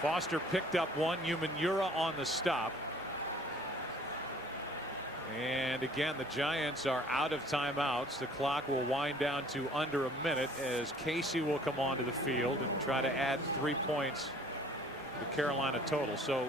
Foster picked up 1. Umanura on the stop. And again, the Giants are out of timeouts. The clock will wind down to under a minute as Casey will come onto the field and try to add 3 points to Carolina total. So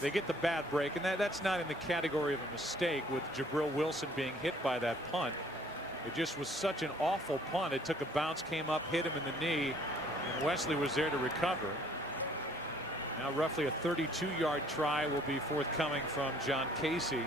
they get the bad break, and that's not in the category of a mistake with Jabril Wilson being hit by that punt. It just was such an awful punt. It took a bounce, came up, hit him in the knee, and Wesley was there to recover. Now roughly a 32-yard try will be forthcoming from John Casey.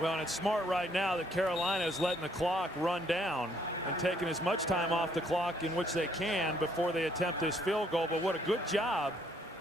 Well, and it's smart right now that Carolina is letting the clock run down and taking as much time off the clock in which they can before they attempt this field goal. But what a good job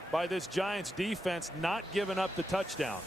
by this Giants defense not giving up the touchdown.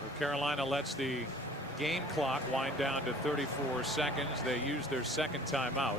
So Carolina lets the game clock wind down to 34 seconds. They use their 2nd timeout.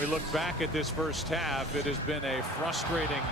We look back at this first half. It has been a frustrating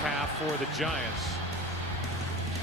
half for the Giants.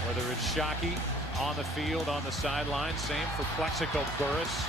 Whether it's Shockey on the field, on the sideline, same for Plexico Burress,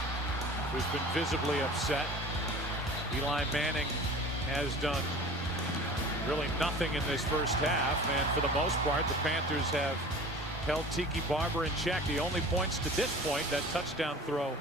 who's been visibly upset. Eli Manning has done really nothing in this first half, and for the most part, the Panthers have held Tiki Barber in check. The only points to this point, that touchdown throw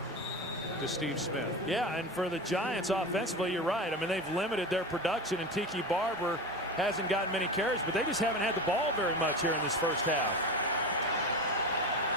to Steve Smith. Yeah, and for the Giants offensively, you're right. I mean, they've limited their production, and Tiki Barber hasn't gotten many carries, but they just haven't had the ball very much here in this first half.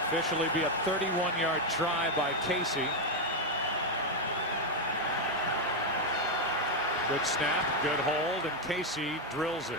Officially be a 31-yard try by Casey. Good snap, good hold, and Casey drills it.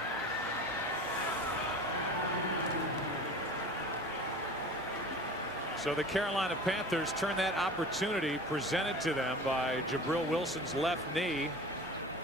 So the Carolina Panthers turn that opportunity presented to them by Jabril Wilson's left knee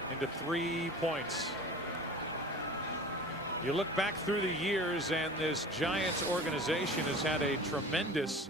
into 3 points. You look back through the years, and this Giants organization has had a tremendous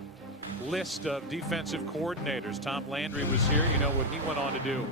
list of defensive coordinators. Tom Landry was here. You know what he went on to do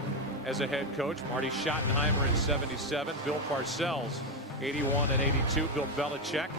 as a head coach. Marty Schottenheimer in '77. Bill Parcells, 81 and 82. Bill Belichick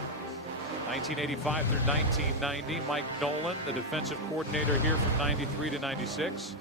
1985 through 1990. Mike Nolan, the defensive coordinator here from 93 to 96.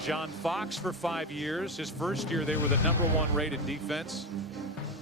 John Fox for 5 years. His first year they were the #1 rated defense.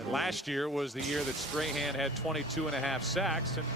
And last year was the year that Strahan had 22.5 sacks. And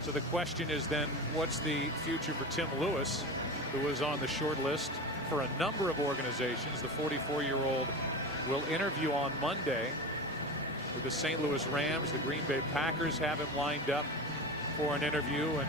so the question is then, what's the future for Tim Lewis, who was on the short list for a number of organizations. The 44-year-old will interview on Monday with the St. Louis Rams. The Green Bay Packers have him lined up for an interview, and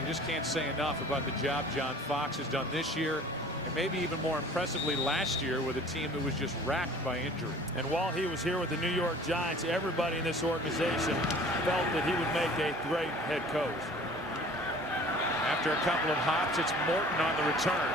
you just can't say enough about the job John Fox has done this year, and maybe even more impressively last year with a team that was just racked by injury. And while he was here with the New York Giants, everybody in this organization felt that he would make a great head coach. After a couple of hops, it's Morton on the return.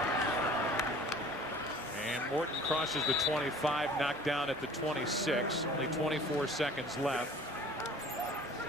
And Morton crosses the 25, knocked down at the 26. Only 24 seconds left.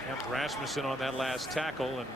Kemp Rasmussen on that last tackle, and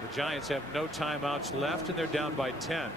the Giants have no timeouts left, and they're down by 10.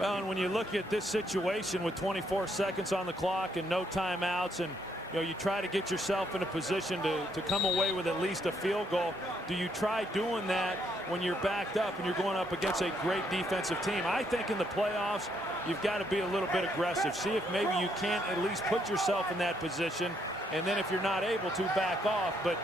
Well, and when you look at this situation with 24 seconds on the clock and no timeouts, and you try to get yourself in a position to come away with at least a field goal. Do you try doing that when you're backed up and you're going up against a great defensive team? I think in the playoffs you've got to be a little bit aggressive. See if maybe you can't at least put yourself in that position, and then if you're not able to, back off. But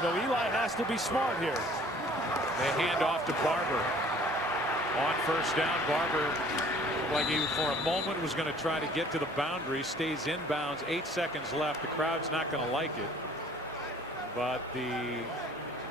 Eli has to be smart here. They hand off to Barber on first down. Barber, like he for a moment was going to try to get to the boundary, stays inbounds. 8 seconds left. The crowd's not going to like it, but the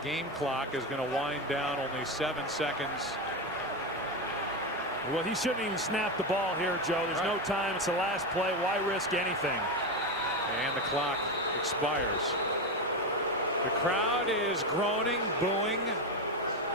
game clock is going to wind down. Only 7 seconds. Well, he shouldn't even snap the ball here, Joe. There's no time. It's the last play. Why risk anything? And the clock expires. The crowd is groaning, booing,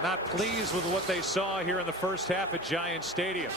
not pleased with what they saw here in the first half at Giants Stadium.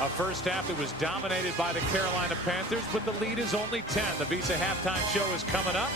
A first half that was dominated by the Carolina Panthers, but the lead is only 10. The Visa halftime show is coming up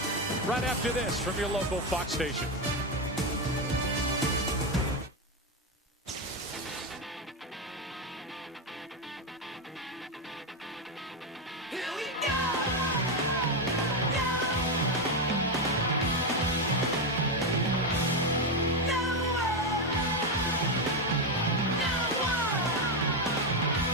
right after this from your local Fox station.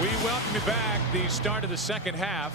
We welcome you back. The start of the second half.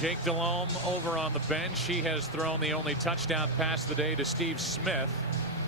Jake Delhomme over on the bench. He has thrown the only touchdown pass of the day to Steve Smith.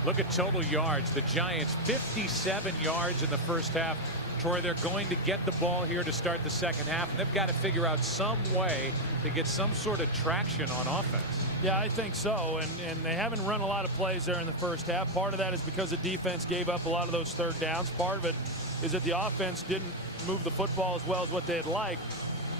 Look at total yards. The Giants 57 yards in the first half. Troy, they're going to get the ball here to start the second half, and they've got to figure out some way to get some sort of traction on offense. Yeah, I think so, and they haven't run a lot of plays there in the first half. Part of that is because the defense gave up a lot of those third downs. Part of it is that the offense didn't move the football as well as what they'd like.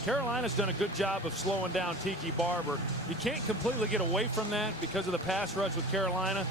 Carolina's done a good job of slowing down Tiki Barber. You can't completely get away from that because of the pass rush with Carolina,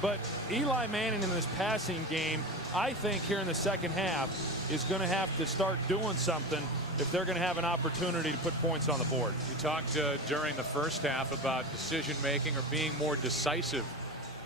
but Eli Manning in this passing game, I think here in the second half, is going to have to start doing something if they're going to have an opportunity to put points on the board. You talked during the first half about decision making or being more decisive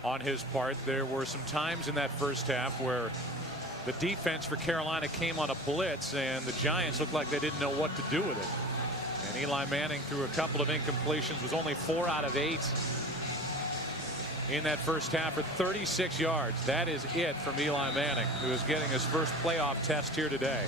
on his part. There were some times in that first half where the defense for Carolina came on a blitz, and the Giants looked like they didn't know what to do with it. And Eli Manning threw a couple of incompletions, was only 4 out of 8 in that first half for 36 yards. That is it from Eli Manning, who is getting his first playoff test here today.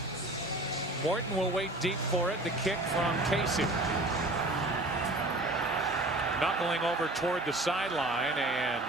Morton will wait deep for it. The kick from Casey. Knuckling over toward the sideline, and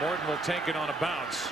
Morton will take it on a bounce.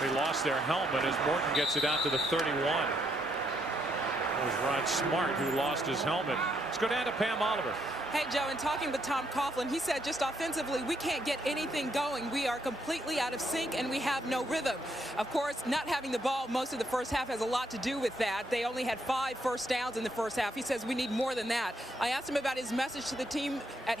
They lost their helmet as Morton gets it out to the 31. It was Rod Smart who lost his helmet. Let's go down to Pam Oliver. Hey, Joe, in talking with Tom Coughlin, he said just offensively, we can't get anything going. We are completely out of sync, and we have no rhythm. Of course, not having the ball most of the first half has a lot to do with that. They only had 5 first downs in the first half. He says we need more than that. I asked him about his message to the team at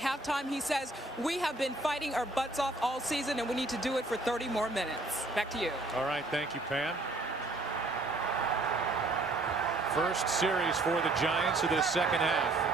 halftime. He says we have been fighting our butts off all season, and we need to do it for 30 more minutes. Back to you. All right, thank you, Pam. First series for the Giants of this second half.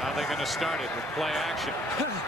Now they're going to start it with play action.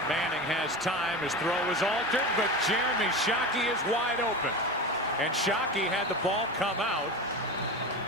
Manning has time. His throw is altered, but Jeremy Shockey is wide open. And Shockey had the ball come out.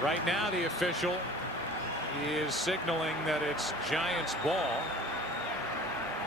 Right now the official is signaling that it's Giants ball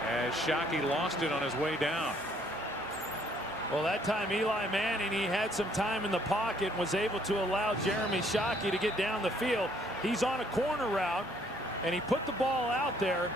as Shockey lost it on his way down. Well, that time Eli Manning, he had some time in the pocket and was able to allow Jeremy Shockey to get down the field. He's on a corner route and he put the ball out there,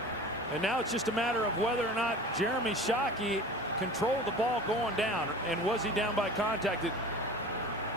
and now it's just a matter of whether or not Jeremy Shockey controlled the ball going down, and was he down by contact.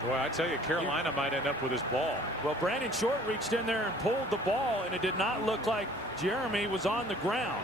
Boy, I tell you, Carolina might end up with his ball. Well, Brandon Short reached in there and pulled the ball, and it did not look like Jeremy was on the ground.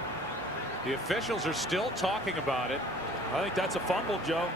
The officials are still talking about it. I think that's a fumble, Joe.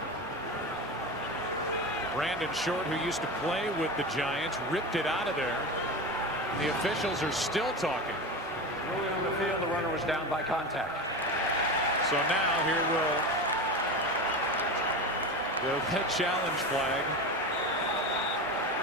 Brandon Short, who used to play with the Giants, ripped it out of there. The officials are still talking. Ruling on the field, the runner was down by contact. So now here will the challenge flag.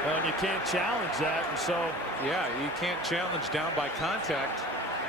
Well, and you can't challenge that, and so yeah, you can't challenge down by contact.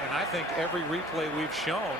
And I think every replay we've shown,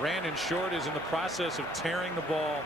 Brandon Short is in the process of tearing the ball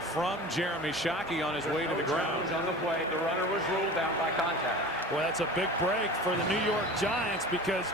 from Jeremy Shockey on his way to the ground. On the play, the runner was ruled down by contact. Well, that's a big break for the New York Giants, because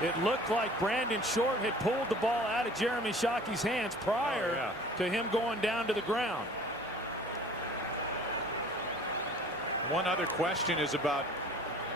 it looked like Brandon Short had pulled the ball out of Jeremy Shockey's hands prior to him going down to the ground. One other question is about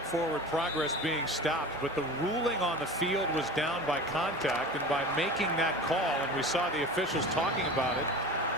forward progress being stopped, but the ruling on the field was down by contact, and by making that call, and we saw the officials talking about it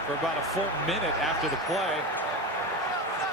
for about a full minute after the play,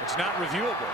it's not reviewable.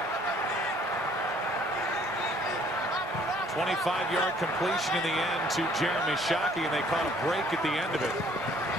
25-yard completion in the end to Jeremy Shockey, and they caught a break at the end of it.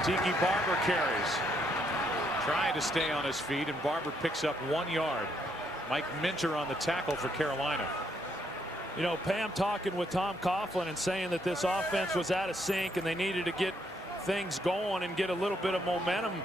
Tiki Barber carries, trying to stay on his feet, and Barber picks up 1 yard. Mike Minter on the tackle for Carolina. You know, Pam talking with Tom Coughlin and saying that this offense was out of sync and they needed to get things going and get a little bit of momentum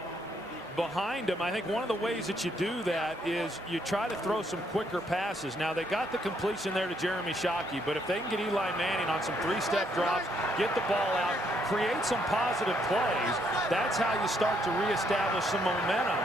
behind them. I think one of the ways that you do that is you try to throw some quicker passes. Now, they got the completion there to Jeremy Shockey, but if they can get Eli Manning on some three-step drops, get the ball out, create some positive plays, that's how you start to reestablish some momentum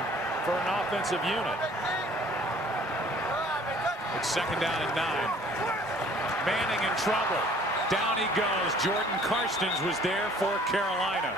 for an offensive unit. It's 2nd down and 9. Manning in trouble. Down he goes. Jordan Karstens was there for Carolina.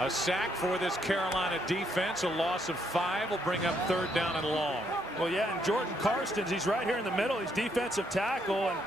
A sack for this Carolina defense. A loss of 5 will bring up 3rd down and long. Well, yeah, and Jordan Karstens, he's right here in the middle. He's defensive tackle, and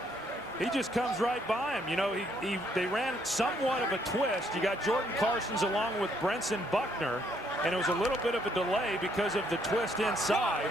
he just comes right by him. You know, they ran somewhat of a twist. You got Jordan Karstens along with Brenson Buckner, and it was a little bit of a delay because of the twist inside,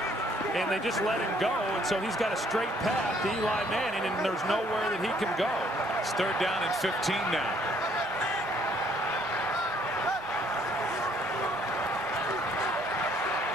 and they just let him go, and so he's got a straight path to Eli Manning, and there's nowhere that he can go. It's 3rd down and 15 now.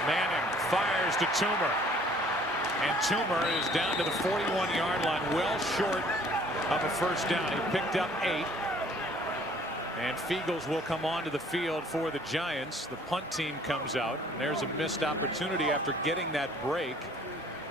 Manning fires to Toomer, and Toomer is down to the 41-yard line, well short of a 1st down. He picked up 8. And Fiegels will come onto the field for the Giants. The punt team comes out, and there's a missed opportunity after getting that break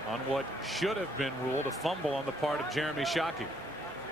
on what should have been ruled a fumble on the part of Jeremy Shockey.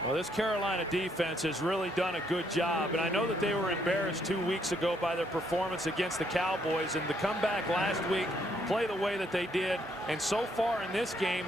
Well, this Carolina defense has really done a good job, and I know that they were embarrassed 2 weeks ago by their performance against the Cowboys, and to come back last week, play the way that they did, and so far in this game,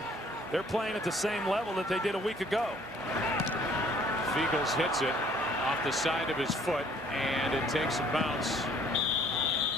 they're playing at the same level that they did a week ago. Fiegels hits it off the side of his foot, and it takes a bounce.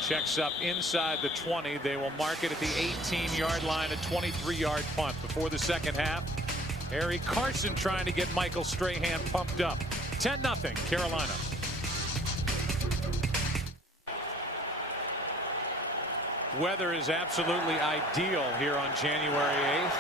Checks up inside the 20. They will mark it at the 18-yard line, a 23-yard punt. Before the 2nd half, Harry Carson trying to get Michael Strahan pumped up. 10-0 Carolina. Weather is absolutely ideal here on January 8th.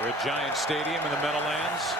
We're at Giant Stadium in the Meadowlands,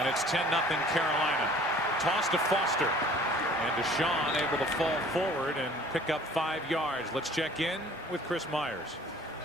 and it's 10-0 Carolina. Toss to Foster, and Deshaun able to fall forward and pick up 5 yards. Let's check in with Chris Myers.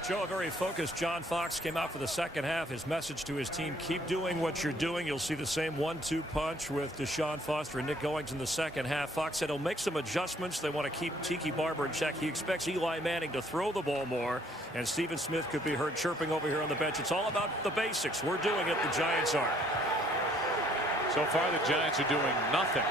Joe, a very focused John Fox came out for the 2nd half. His message to his team: keep doing what you're doing. You'll see the same 1-2 punch with Deshaun Foster and Nick Goings in the 2nd half. Fox said he'll make some adjustments. They want to keep Tiki Barber in check. He expects Eli Manning to throw the ball more, and Stephen Smith could be heard chirping over here on the bench. It's all about the basics. We're doing it. The Giants are. So far, the Giants are doing nothing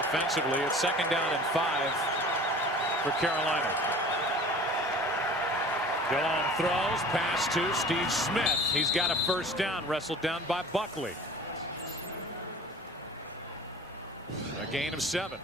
offensively. It's 2nd down and 5 for Carolina. DeLong throws, pass to Steve Smith. He's got a first down, wrestled down by Buckley. A gain of 7.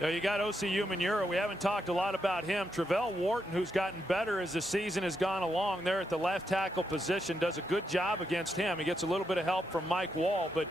Now you got O.C. Umenyiora. We haven't talked a lot about him. Travell Wharton, who's gotten better as the season has gone along there at the left tackle position, does a good job against him. He gets a little bit of help from Mike Wall, but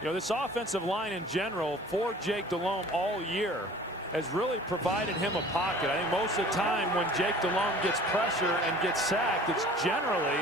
you know, this offensive line in general for Jake Delhomme all year has really provided him a pocket. I think most of the time when Jake Delhomme gets pressure and gets sacked, it's generally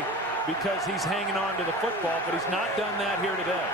because he's hanging on to the football, but he's not done that here today.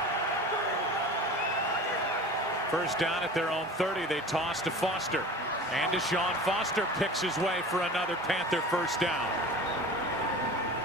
First down at their own 30. They toss to Foster. And Deshaun Foster picks his way for another Panther first down.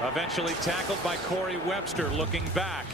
Eventually tackled by Corey Webster. Looking back,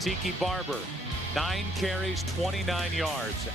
Tiki Barber, 9 carries, 29 yards.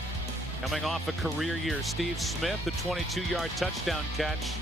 Coming off a career year. Steve Smith, the 22-yard touchdown catch.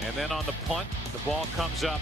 And then on the punt, the ball comes up,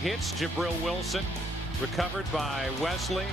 hits Jabril Wilson, recovered by Wesley.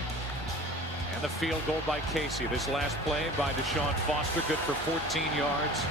And the field goal by Casey. This last play by Deshaun Foster, good for 14 yards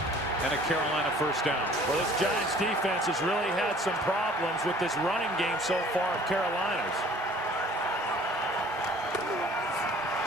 and a Carolina first down. Well, this Giants defense has really had some problems with this running game so far of Carolina's.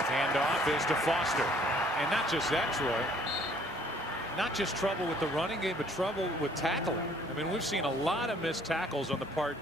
Handoff is to Foster. And not just that, Troy. Not just trouble with the running game, but trouble with tackling. I mean, we've seen a lot of missed tackles on the part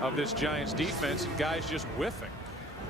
of this Giants defense and guys just whiffing.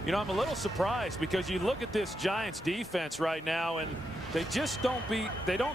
You know, I'm a little surprised because you look at this Giants defense right now and they just don't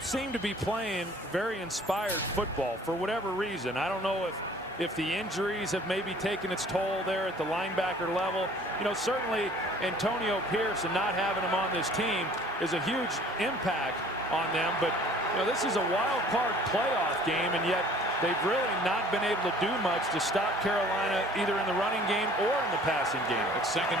seem to be playing very inspired football for whatever reason. I don't know if the injuries have maybe taken its toll there at the linebacker level. You know, certainly Antonio Pierce and not having him on this team is a huge impact on them, but you know, this is a wild card playoff game, and yet they've really not been able to do much to stop Carolina either in the running game or in the passing game. It's second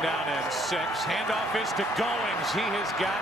down and 6. Handoff is to Goings. He has got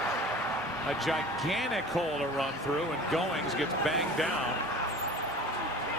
a gigantic hole to run through, and Goings gets banged down.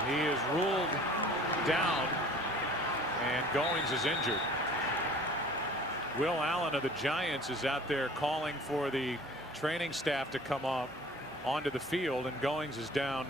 He is ruled down, and Goings is injured. Will Allen of the Giants is out there calling for the training staff to come up onto the field, and Goings is down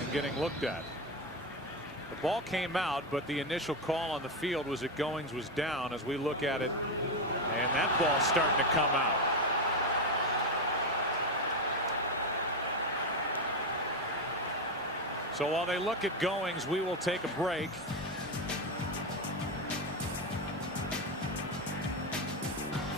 and getting looked at. The ball came out, but the initial call on the field was that Goings was down. As we look at it, and that ball's starting to come out. So while they look at Goings, we will take a break.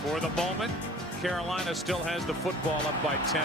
For the moment, Carolina still has the football up by 10.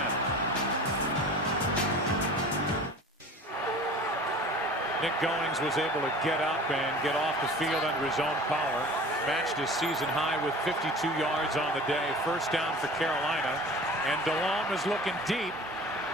Nick Goings was able to get up and get off the field under his own power. Matched his season high with 52 yards on the day. First down for Carolina. And Delhomme is looking deep.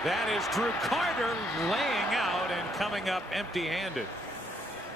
That is Drew Carter laying out and coming up empty-handed.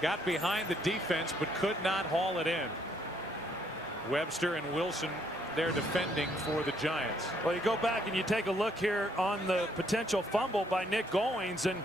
Got behind the defense but could not haul it in. Webster and Wilson there defending for the Giants. Well, you go back and you take a look here on the potential fumble by Nick Goings, and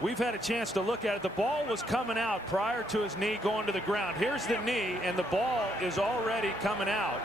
we've had a chance to look at it. The ball was coming out prior to his knee going to the ground. Here's the knee, and the ball is already coming out.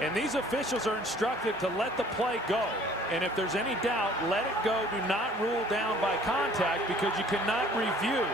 And these officials are instructed to let the play go. And if there's any doubt, let it go. Do not rule down by contact, because you cannot review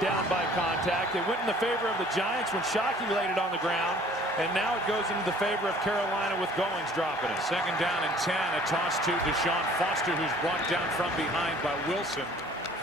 down by contact. It went in the favor of the Giants when Shockey laid it on the ground. And now it goes into the favor of Carolina with Goings dropping it. Second down and 10. A toss to Deshaun Foster, who's brought down from behind by Wilson.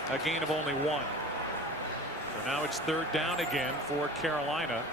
A gain of only 1. So now it's third down again for Carolina.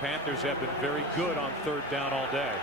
The Panthers have been very good on third down all day.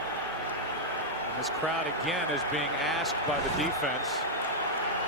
And this crowd again is being asked by the defense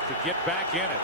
to get back in it.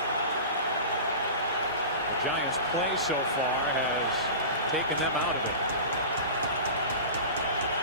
The Giants' play so far has taken them out of it.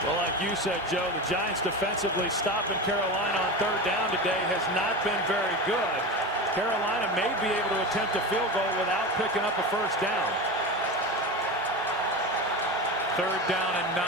Well, like you said, Joe, the Giants defensively stopping Carolina on third down today has not been very good. Carolina may be able to attempt a field goal without picking up a first down. Third down and 9.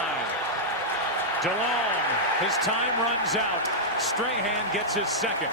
Delhomme, his time runs out. Strahan gets his second.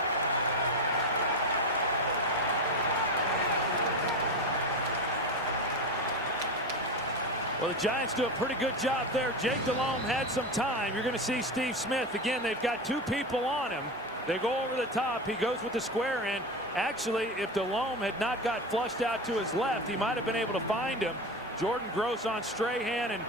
Well, the Giants do a pretty good job there. Jake Delhomme had some time. You're going to see Steve Smith. Again, they've got 2 people on him. They go over the top. He goes with the square in. Actually, if Delhomme had not got flushed out to his left, he might have been able to find him. Jordan Gross on Strahan, and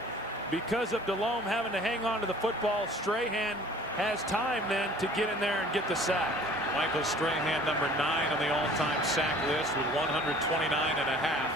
because of Delhomme having to hang on to the football, Strahan has time then to get in there and get the sack. Michael Strahan, number 9 on the all-time sack list with 129.5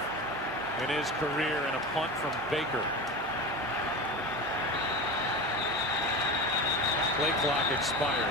in his career, and a punt from Baker. Play clock expired.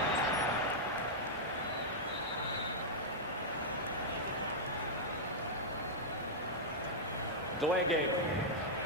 Delay game.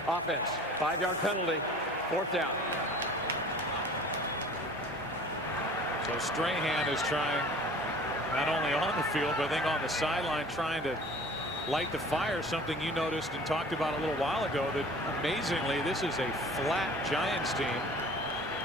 Offense. 5-yard penalty. 4th down. So Strahan is trying, not only on the field, but I think on the sideline, trying to light the fire, something you noticed and talked about a little while ago, that amazingly this is a flat Giants team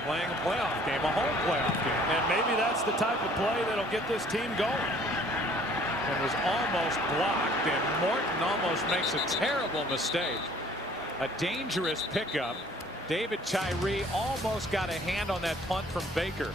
playing a playoff game, a home playoff game. And maybe that's the type of play that'll get this team going. It was almost blocked, and Morton almost makes a terrible mistake. A dangerous pickup. David Tyree almost got a hand on that punt from Baker.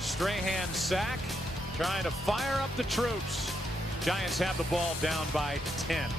Strahan sack, trying to fire up the troops. Giants have the ball down by 10.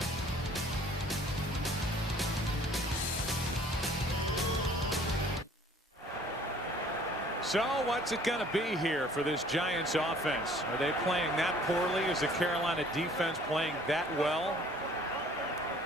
So what's it going to be here for this Giants offense? Are they playing that poorly? Is the Carolina defense playing that well?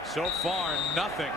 So far, nothing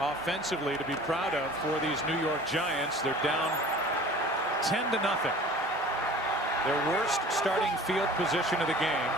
offensively to be proud of for these New York Giants. They're down 10-0. Their worst starting field position of the game,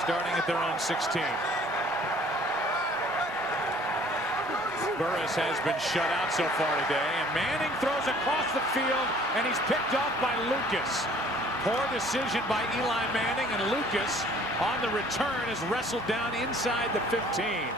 starting at their own 16. Burris has been shut out so far today, and Manning throws across the field, and he's picked off by Lucas. Poor decision by Eli Manning, and Lucas on the return is wrestled down inside the 15.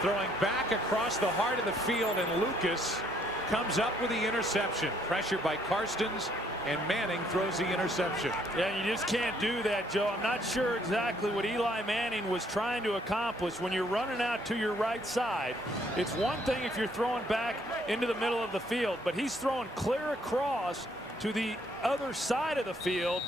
Throwing back across the heart of the field, and Lucas comes up with the interception. Pressure by Karstens, and Manning throws the interception. Yeah, you just can't do that, Joe. I'm not sure exactly what Eli Manning was trying to accomplish. When you're running out to your right side, it's one thing if you're throwing back into the middle of the field, but he's throwing clear across to the other side of the field.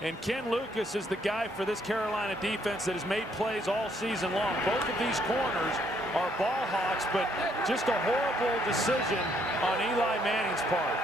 And Ken Lucas is the guy for this Carolina defense that has made plays all season long. Both of these corners are ball hawks, but just a horrible decision on Eli Manning's part.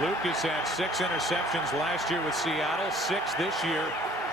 Lucas had 6 interceptions last year with Seattle, 6 this year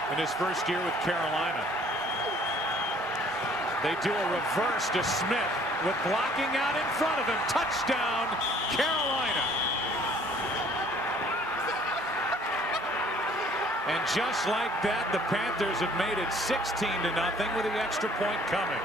in his first year with Carolina. They do a reverse to Smith with blocking out in front of him. Touchdown, Carolina. And just like that, the Panthers have made it 16-0 with the extra point coming.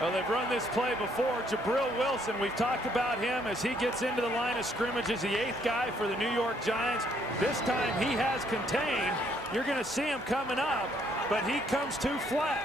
Well, they've run this play before. Jabril Wilson, we've talked about him as he gets into the line of scrimmage as the 8th guy for the New York Giants. This time he has contained. You're going to see him coming up, but he comes too flat.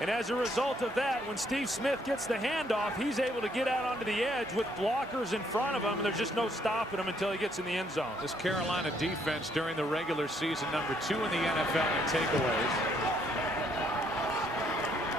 And as a result of that, when Steve Smith gets the handoff, he's able to get out onto the edge with blockers in front of him, and there's just no stopping him until he gets in the end zone. This Carolina defense during the regular season, number 2 in the NFL in takeaways,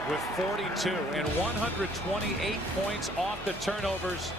with 42 and 128 points off the turnovers,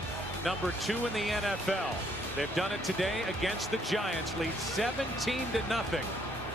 number 2 in the NFL. They've done it today against the Giants, lead 17-0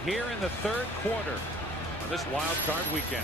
here in the 3rd quarter on this wild card weekend.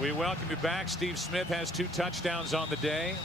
We welcome you back. Steve Smith has 2 touchdowns on the day.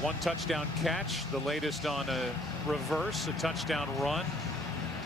1 touchdown catch, the latest on a reverse, a touchdown run.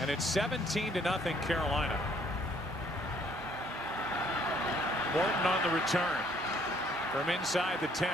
And it's 17-0 Carolina. Morton on the return from inside the 10.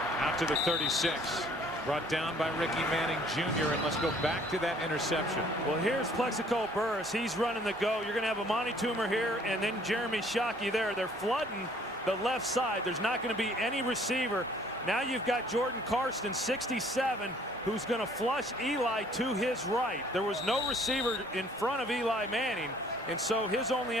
Out to the 36. Brought down by Ricky Manning Jr. And let's go back to that interception. Well, here's Plexico Burris. He's running the go. You're going to have Amani Toomer here and then Jeremy Shockey there. They're flooding the left side. There's not going to be any receiver. Now you've got Jordan Karstens, 67, who's going to flush Eli to his right. There was no receiver in front of Eli Manning, and so his only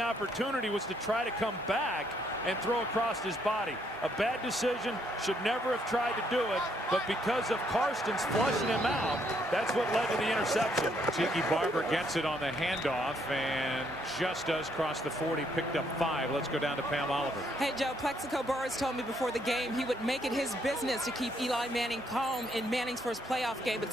opportunity was to try to come back and throw across his body. A bad decision, should never have tried to do it, but because of Karstens flushing him out, that's what led to the interception. Tiki Barber gets it on the handoff and just does cross the 40, picked up 5. Let's go down to Pam Oliver. Hey, Joe, Plexico Burress told me before the game he would make it his business to keep Eli Manning calm in Manning's first playoff game, but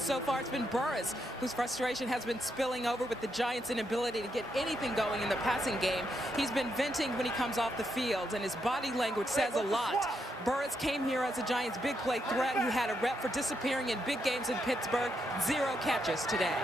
so far it's been Burress whose frustration has been spilling over with the Giants' inability to get anything going in the passing game. He's been venting when he comes off the field, and his body language says a lot. Burress came here as a Giants big play threat who had a rep for disappearing in big games in Pittsburgh. 0 catches today.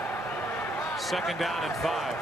2nd down and 5.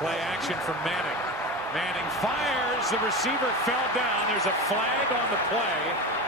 Play action from Manning. Manning fires. The receiver fell down. There's a flag on the play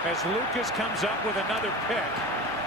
as Lucas comes up with another pick.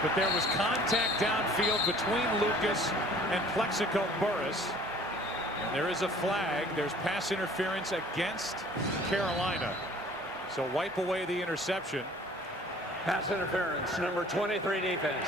But there was contact downfield between Lucas and Plexico Burress. And there is a flag. There's pass interference against Carolina. So wipe away the interception. Pass interference, number 23 defense.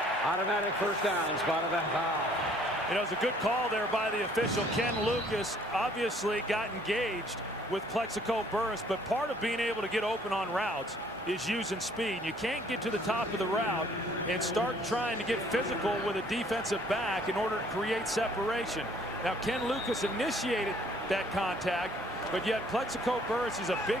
Automatic first down, spotted that foul. You know, it was a good call there by the official. Ken Lucas obviously got engaged with Plexico Burress, but part of being able to get open on routes is using speed. You can't get to the top of the route and start trying to get physical with a defensive back in order to create separation. Now, Ken Lucas initiated that contact, but yet Plexico Burress is a big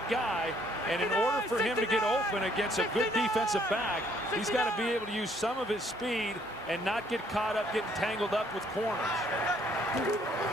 guy, and in order for him to get open against a good defensive back, he's got to be able to use some of his speed and not get caught up getting tangled up with corners.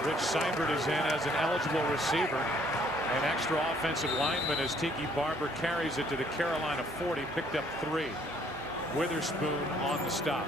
Rich Seibert is in as an eligible receiver. An extra offensive lineman as Tiki Barber carries it to the Carolina 40, picked up 3. Witherspoon on the stop.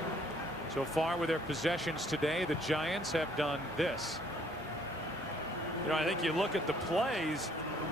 So far with their possessions today, the Giants have done this. You know, I think you look at the plays,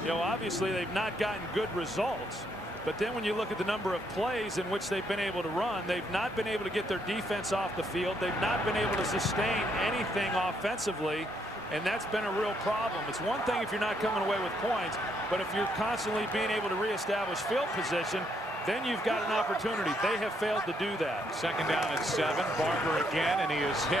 you know, obviously they've not gotten good results. But then when you look at the number of plays in which they've been able to run, they've not been able to get their defense off the field. They've not been able to sustain anything offensively. And that's been a real problem. It's one thing if you're not coming away with points, but if you're constantly being able to reestablish field position, then you've got an opportunity. They have failed to do that. 2nd down and 7. Barber again, and he is hit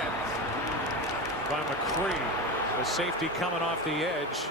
by McCree. The safety coming off the edge,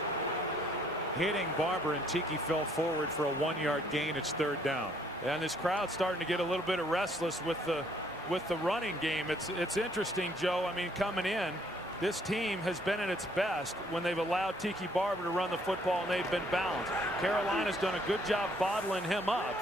hitting Barber, and Tiki fell forward for a 1-yard gain. It's 3rd down. And this crowd's starting to get a little bit of restless with the running game. It's interesting, Joe. I mean, coming in, this team has been at its best when they've allowed Tiki Barber to run the football and they've been balanced. Carolina's done a good job bottling him up,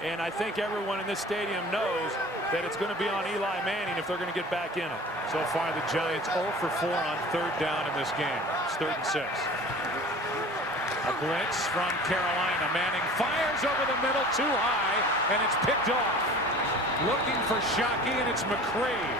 and I think everyone in this stadium knows that it's going to be on Eli Manning if they're going to get back in it. So far the Giants 0 for 4 on 3rd down in this game. It's 3rd and 6. A blitz from Carolina. Manning fires over the middle too high, and it's picked off. Looking for Shockey, and it's McCree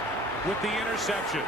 with the interception.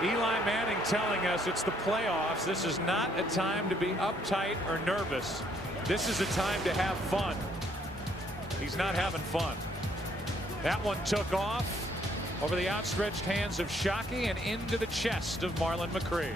Eli Manning telling us it's the playoffs. This is not a time to be uptight or nervous. This is a time to have fun. He's not having fun. That one took off over the outstretched hands of Shockey and into the chest of Marlon McCree.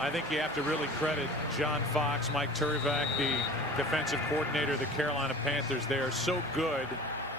I think you have to really credit John Fox, Mike Turvac, the defensive coordinator of the Carolina Panthers. They are so good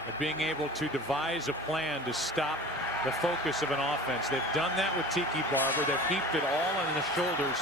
at being able to devise a plan to stop the focus of an offense. They've done that with Tiki Barber. They've heaped it all on the shoulders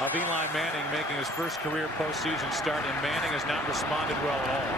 of Eli Manning, making his first career postseason start, and Manning has not responded well at all.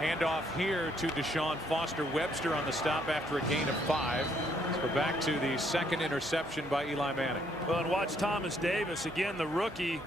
Handoff here to Deshaun Foster. Webster on the stop after a gain of 5. So we're back to the 2nd interception by Eli Manning. Well, and watch Thomas Davis again, the rookie,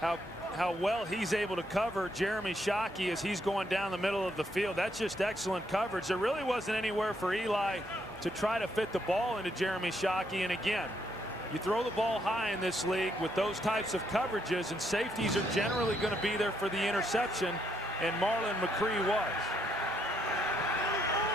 how well he's able to cover Jeremy Shockey as he's going down the middle of the field. That's just excellent coverage. There really wasn't anywhere for Eli to try to fit the ball into Jeremy Shockey. And again, you throw the ball high in this league with those types of coverages, and safeties are generally going to be there for the interception, and Marlon McCree was.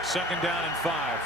2nd down and 5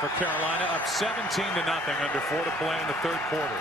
for Carolina, up 17-0 under 4 to play in the 3rd quarter.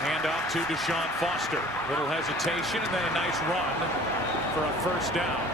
Handoff to Deshaun Foster. Little hesitation and then a nice run for a 1st down.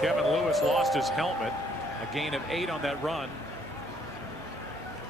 Kevin Lewis lost his helmet. A gain of 8 on that run.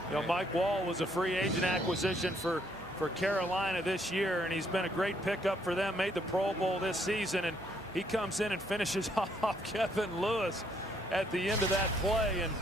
You know, Mike Wall was a free agent acquisition for for Carolina this year, and he's been a great pickup for them. Made the Pro Bowl this season, and he comes in and finishes off Kevin Lewis at the end of that play. And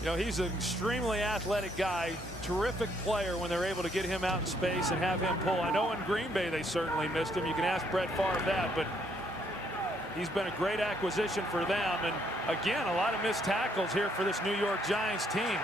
you know, he's an extremely athletic guy, terrific player when they're able to get him out in space and have him pull. I know in Green Bay they certainly missed him. You can ask Brett Favre that, but he's been a great acquisition for them. And again, a lot of missed tackles here for this New York Giants team.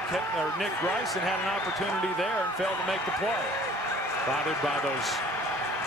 Nick Bryson had an opportunity there and failed to make the play. Bothered by those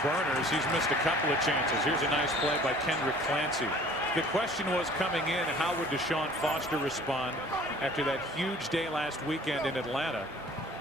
burners. He's missed a couple of chances. Here's a nice play by Kendrick Clancy. The question was coming in, how would Deshaun Foster respond after that huge day last weekend in Atlanta?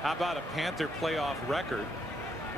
How about a Panther playoff record?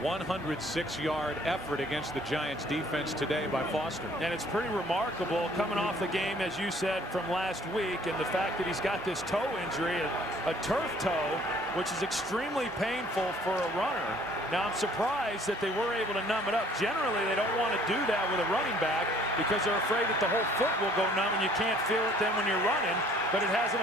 106-yard effort against the Giants defense today by Foster. And it's pretty remarkable coming off the game, as you said, from last week, and the fact that he's got this toe injury, a turf toe, which is extremely painful for a runner. Now, I'm surprised that they were able to numb it up. Generally, they don't want to do that with a running back because they're afraid that the whole foot will go numb and you can't feel it then when you're running, but it hasn't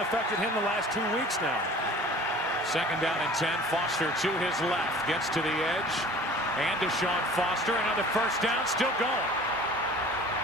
affected him the last 2 weeks now. Second down and 10. Foster to his left, gets to the edge, and Deshaun Foster, another first down, still going.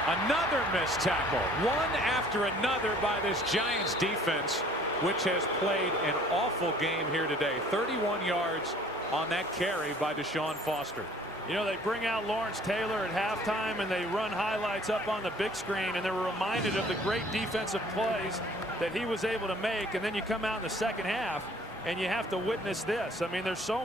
Another missed tackle, one after another by this Giants defense, which has played an awful game here today. 31 yards on that carry by Deshaun Foster. You know, they bring out Lawrence Taylor at halftime and they run highlights up on the big screen, and they're reminded of the great defensive plays that he was able to make. And then you come out in the second half and you have to witness this. I mean, there's so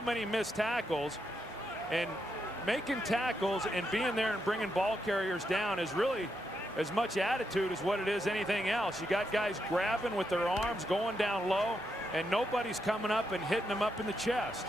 many missed tackles, and making tackles and being there and bringing ball carriers down is really as much attitude as what it is anything else. You got guys grabbing with their arms, going down low, and nobody's coming up and hitting them up in the chest.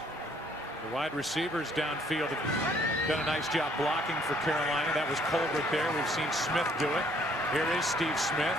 The wide receivers downfield have done a nice job blocking for Carolina. That was Colbert there. We've seen Smith do it. Here is Steve Smith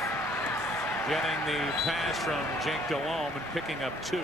getting the pass from Jake Delhomme and picking up 2.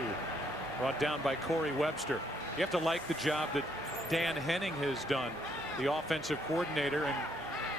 Brought down by Corey Webster. You have to like the job that Dan Henning has done, the offensive coordinator, and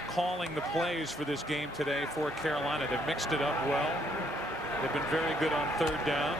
calling the plays for this game today for Carolina. They've mixed it up well. They've been very good on third down.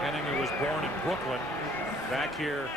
Henning, who was born in Brooklyn, back here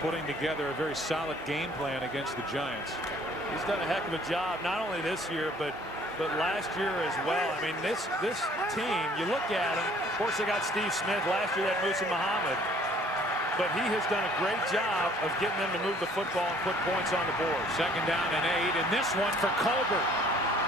putting together a very solid game plan against the Giants. He's done a heck of a job, not only this year, but last year as well. I mean, this team, you look at them, of course they got Steve Smith, last year that Musa Muhammad, but he has done a great job of getting them to move the football and put points on the board. Second down and 8, and this one for Colbert.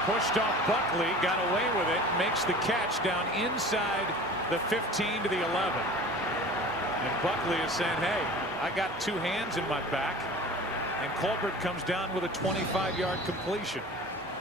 Pushed off Buckley, got away with it, makes the catch down inside the 15 to the 11. And Buckley is saying, hey, I got 2 hands in my back. And Colbert comes down with a 25-yard completion.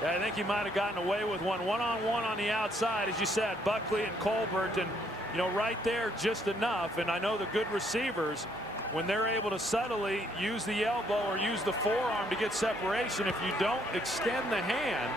Yeah, I think he might have gotten away with one-on-one on the outside, as you said, Buckley and Colbert, and you know, right there just enough. And I know the good receivers, when they're able to subtly use the elbow or use the forearm to get separation, if you don't extend the hand,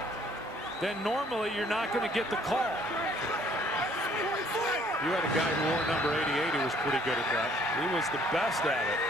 then normally you're not going to get the call. You had a guy who wore number 88 who was pretty good at that. He was the best at it.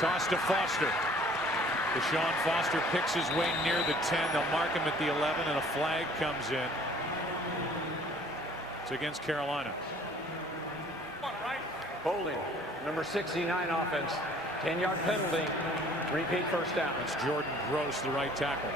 Toss to Foster. Deshaun Foster picks his way near the 10. They'll mark him at the 11, and a flag comes in. It's against Carolina. Holding, number 69 offense. 10-yard penalty. Repeat first down. It's Jordan Gross, the right tackle.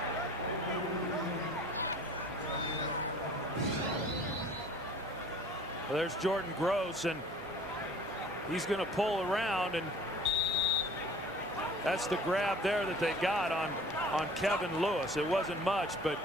Well, there's Jordan Gross, and he's going to pull around, and that's the grab there that they got on Kevin Lewis. It wasn't much, but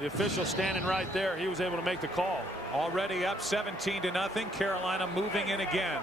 the official standing right there, he was able to make the call. Already up 17-0. Carolina moving in again.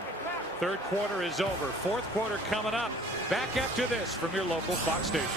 Third quarter is over. Fourth quarter coming up. Back after this from your local Fox station.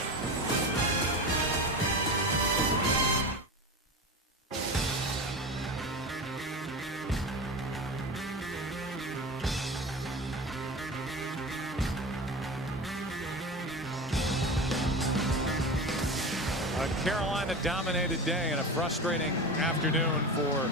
A Carolina-dominated day and a frustrating afternoon for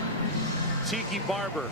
Tiki Barber,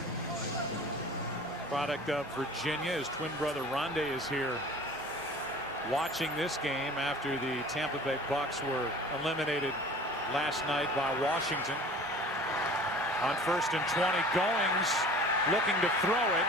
product of Virginia. His twin brother Rondé is here watching this game after the Tampa Bay Bucks were eliminated last night by Washington. On 1st and 20, Goings looking to throw it,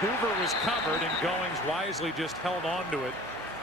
Hoover was covered, and Goings wisely just held on to it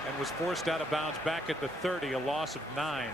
and was forced out of bounds back at the 30, a loss of 9.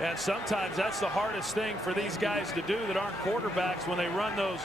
And sometimes that's the hardest thing for these guys to do that aren't quarterbacks when they run those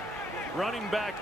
running back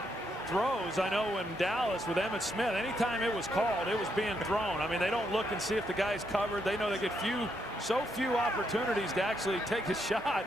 throws. I know in Dallas with Emmitt Smith, anytime it was called, it was being thrown. I mean, they don't look and see if the guy's covered. They know they get so few opportunities to actually take a shot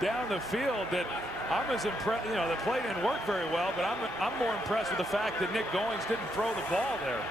down the field that I'm as impressed. You know, the play didn't work very well, but I'm more impressed with the fact that Nick Goings didn't throw the ball there.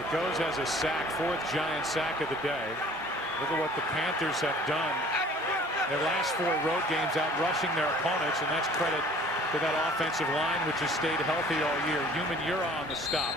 It goes as a sack, 4th Giant sack of the day. Look at what the Panthers have done their last 4 road games, out rushing their opponents, and that's credit to that offensive line, which has stayed healthy all year. Yura on the stop.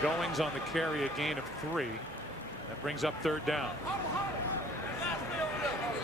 Goings on the carry, a gain of 3. That brings up 3rd down.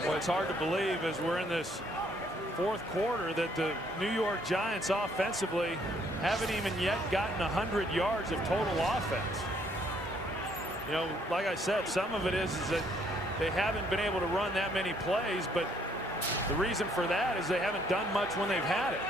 Well, it's hard to believe as we're in this 4th quarter that the New York Giants offensively haven't even yet gotten 100 yards of total offense. You know, like I said, some of it is that they haven't been able to run that many plays, but the reason for that is they haven't done much when they've had it.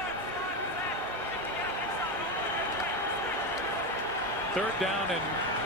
3rd down and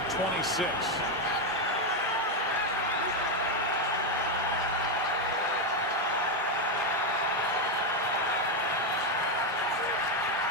26.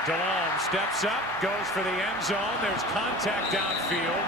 DeLome steps up, goes for the end zone. There's contact downfield.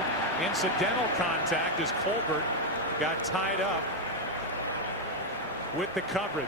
Incidental contact as Colbert got tied up with the coverage.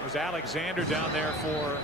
It was Alexander down there for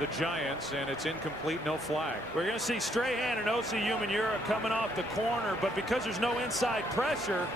the Giants, and it's incomplete, no flag. We're going to see Strahan and O.C. Yura coming off the corner, but because there's no inside pressure,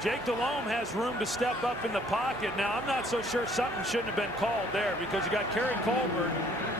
Jake Delhomme has room to step up in the pocket. Now, I'm not so sure something shouldn't have been called there, because you got Kerry Colbert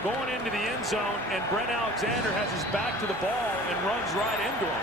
going into the end zone, and Brent Alexander has his back to the ball and runs right into him.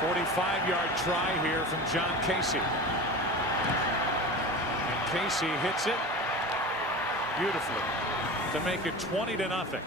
45-yard try here from John Casey. And Casey hits it beautifully to make it 20-0.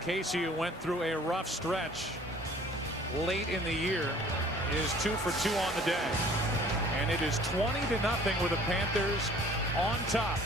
Casey, who went through a rough stretch late in the year, is 2 for 2 on the day. And it is 20-0 with the Panthers on top.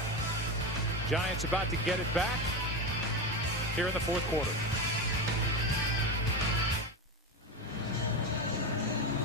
Giants about to get it back here in the 4th quarter.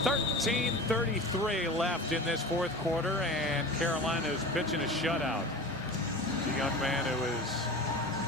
13:33 left in this 4th quarter, and Carolina is pitching a shutout. The young man who is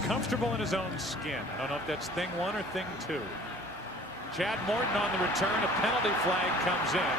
comfortable in his own skin. I don't know if that's thing 1 or thing 2. Chad Morton on the return. A penalty flag comes in.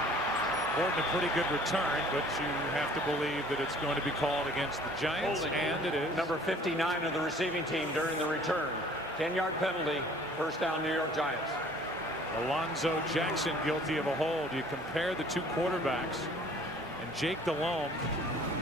Morton a pretty good return, but you have to believe that it's going to be called against the Giants, Holding. And it is. Number 59 of the receiving team during the return. 10-yard penalty. 1st down, New York Giants. Alonzo Jackson guilty of a hold. You compare the 2 quarterbacks, and Jake Delhomme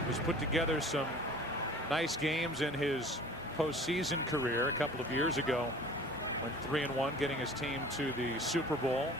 has put together some nice games in his postseason career a couple of years ago. Went 3-1, getting his team to the Super Bowl.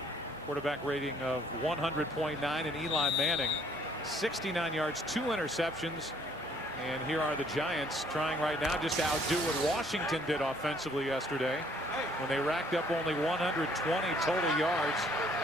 Quarterback rating of 100.9, and Eli Manning 69 yards, 2 interceptions. And here are the Giants trying right now just to outdo what Washington did offensively yesterday when they racked up only 120 total yards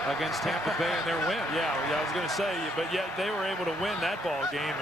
against Tampa Bay in their win. Yeah, I was going to say, but yet they were able to win that ball game.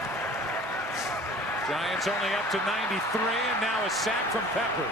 Giants only up to 93, and now a sack from Peppers.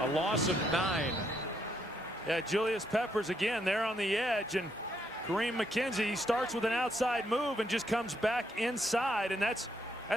A loss of 9. Yeah, Julius Peppers again there on the edge, and Kareem McKenzie, he starts with an outside move and just comes back inside, and that's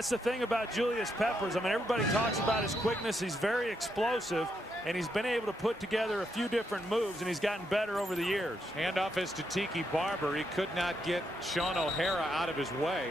the thing about Julius Peppers. I mean, everybody talks about his quickness. He's very explosive, and he's been able to put together a few different moves, and he's gotten better over the years. Handoff is to Tiki Barber. He could not get Sean O'Hara out of his way,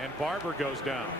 and Barber goes down.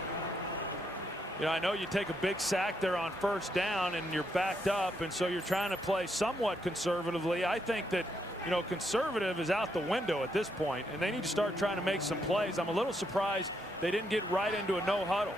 You know, I know you take a big sack there on 1st down and you're backed up, and so you're trying to play somewhat conservatively. I think that, you know, conservative is out the window at this point, and they need to start trying to make some plays. I'm a little surprised they didn't get right into a no huddle.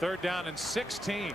3rd down and 16.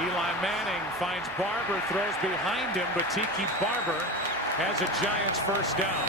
Eli Manning finds Barber, throws behind him, but Tiki Barber has a Giants 1st down.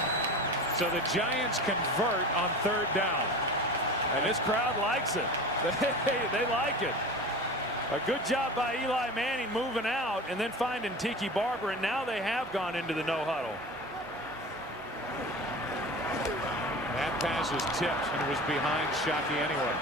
So the Giants convert on 3rd down. And this crowd likes it. They like it. A good job by Eli Manning moving out and then finding Tiki Barber, and now they have gone into the no huddle. That pass is tipped and it was behind Shockey anyway.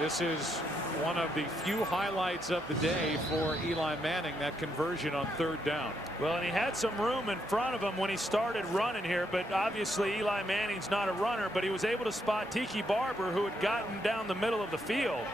This is one of the few highlights of the day for Eli Manning, that conversion on 3rd down. Well, and he had some room in front of him when he started running here, but obviously Eli Manning's not a runner, but he was able to spot Tiki Barber, who had gotten down the middle of the field.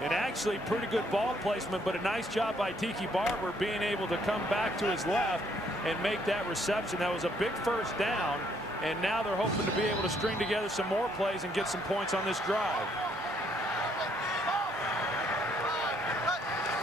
And actually pretty good ball placement, but a nice job by Tiki Barber being able to come back to his left and make that reception. That was a big 1st down, and now they're hoping to be able to string together some more plays and get some points on this drive.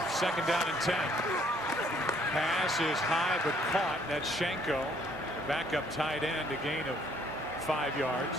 2nd down and 10. Pass is high but caught. That's Schenko, backup tight end, a gain of 5 yards.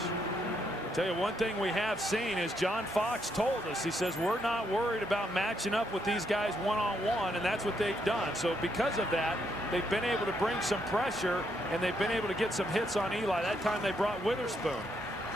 I'll tell you one thing we have seen is John Fox told us, he says, we're not worried about matching up with these guys one-on-one, and that's what they've done. So because of that, they've been able to bring some pressure, and they've been able to get some hits on Eli. That time they brought Witherspoon.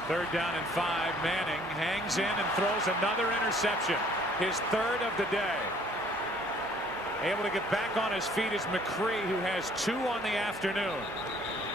3rd down and 5. Manning hangs in and throws another interception, his 3rd of the day. Able to get back on his feet is McCree, who has 2 on the afternoon.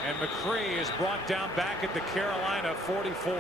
And McCree is brought down back at the Carolina 44.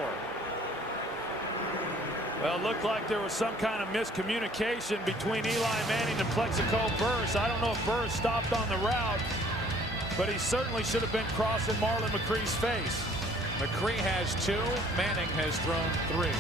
Well, it looked like there was some kind of miscommunication between Eli Manning and Plexico Burris. I don't know if Burris stopped on the route, but he certainly should have been crossing Marlon McCree's face. McCree has 2. Manning has thrown 3.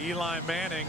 Eli Manning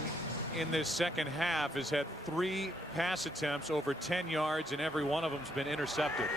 in this 2nd half has had 3 pass attempts over 10 yards, and every one of them has been intercepted.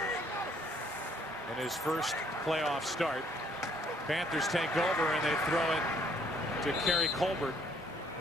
In his first playoff start, Panthers take over and they throw it to Kerry Colbert,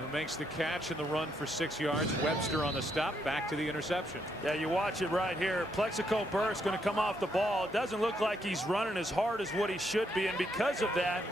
who makes the catch and the run for 6 yards. Webster on the stop, back to the interception. Yeah, you watch it right here. Plexico Burris going to come off the ball. It doesn't look like he's running as hard as what he should be, and because of that,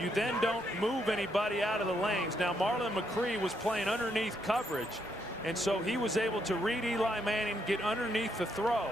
you then don't move anybody out of the lanes. Now, Marlon McCree was playing underneath coverage, and so he was able to read Eli Manning, get underneath the throw.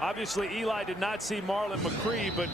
Obviously, Eli did not see Marlon McCree, but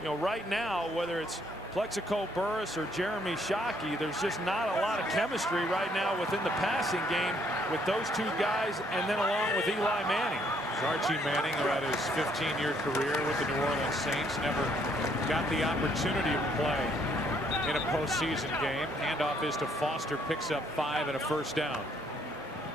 you know, right now, whether it's Plexico Burris or Jeremy Shockey, there's just not a lot of chemistry right now within the passing game with those 2 guys, and then along with Eli Manning. Archie Manning, who had his 15-year career with the New Orleans Saints, never got the opportunity to play in a postseason game. Handoff is to Foster, picks up 5 and a 1st down.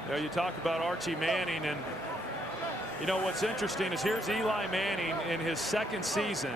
You know, you talk about Archie Manning, and you know what's interesting is here's Eli Manning in his 2nd season,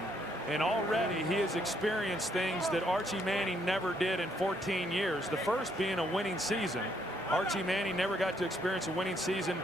and already he has experienced things that Archie Manning never did in 14 years. The first being a winning season. Archie Manning never got to experience a winning season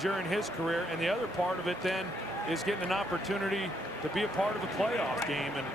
during his career, and the other part of it then is getting an opportunity to be a part of a playoff game, and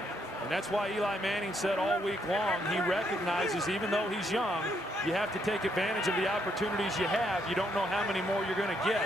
that's why Eli Manning said all week long he recognizes, even though he's young, you have to take advantage of the opportunities you have. You don't know how many more you're going to get.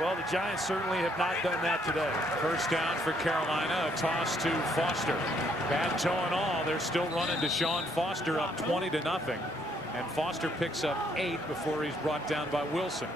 Well, the Giants certainly have not done that today. 1st down for Carolina, a toss to Foster. Bad toe and all, they're still running Deshaun Foster up 20-0, and Foster picks up 8 before he's brought down by Wilson.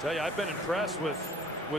Tell you, I've been impressed with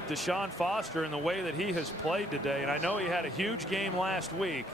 Deshaun Foster and the way that he has played today, and I know he had a huge game last week,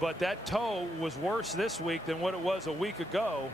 but that toe was worse this week than what it was a week ago,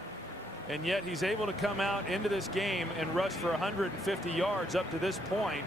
and yet he's able to come out into this game and rush for 150 yards up to this point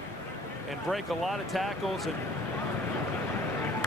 and break a lot of tackles and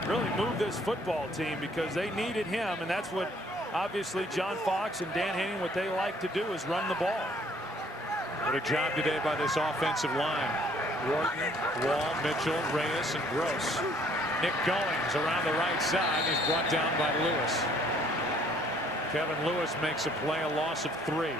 really move this football team, because they needed him, and that's what obviously John Fox and Dan Henning, what they like to do is run the ball. What a job today by this offensive line. Wharton, Wall, Mitchell, Reyes, and Gross. Nick Goings around the right side. He's brought down by Lewis. Kevin Lewis makes a play, a loss of 3.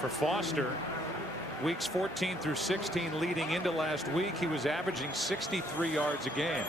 For Foster, weeks 14 through 16 leading into last week, he was averaging 63 yards a game.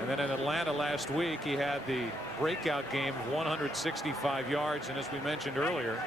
And then in Atlanta last week, he had the breakout game of 165 yards. And as we mentioned earlier,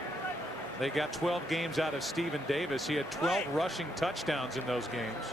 they got 12 games out of Stephen Davis. He had 12 rushing touchdowns in those games.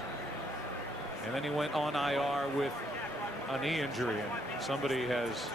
And then he went on IR with a knee injury. And somebody has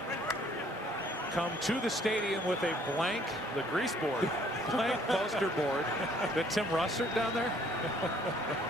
come to the stadium with a blank, the grease board, blank poster board that Tim Russert down there,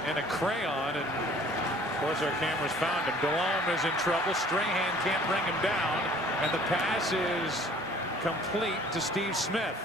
and a crayon. And of course, our cameras found him. Delhomme is in trouble. Strahan can't bring him down. And the pass is complete to Steve Smith.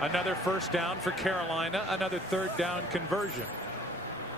Another first down for Carolina. Another third down conversion.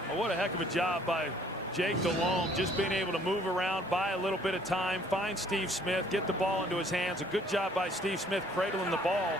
Well, what a heck of a job by Jake Delhomme, just being able to move around, buy a little bit of time, find Steve Smith, get the ball into his hands. A good job by Steve Smith cradling the ball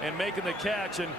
and making the catch. And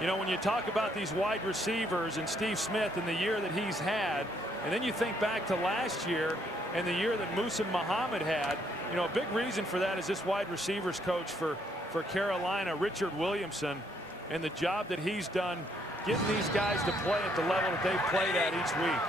you know, when you talk about these wide receivers and Steve Smith and the year that he's had, and then you think back to last year and the year that Musa Muhammad had, you know, a big reason for that is this wide receivers coach for Carolina, Richard Williamson, and the job that he's done getting these guys to play at the level that they've played at each week.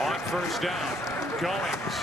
On first down, Goings.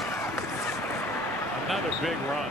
Another big run.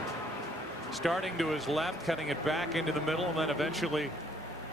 Starting to his left, cutting it back into the middle, and then eventually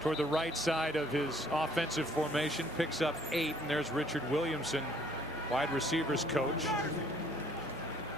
toward the right side of his offensive formation. Picks up 8, and there's Richard Williamson, wide receivers coach.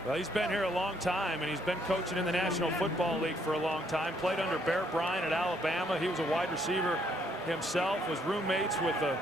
Well, he's been here a long time, and he's been coaching in the National Football League for a long time. Played under Bear Bryant at Alabama. He was a wide receiver himself, was roommates with a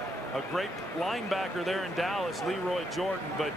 great linebacker there in Dallas, Leroy Jordan. But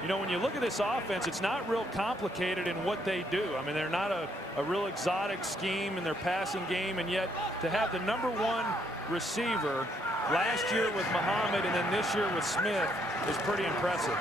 you know, when you look at this offense, it's not real complicated in what they do. I mean, they're not a real exotic scheme in their passing game, and yet to have the #1 receiver last year with Muhammad and then this year with Smith is pretty impressive.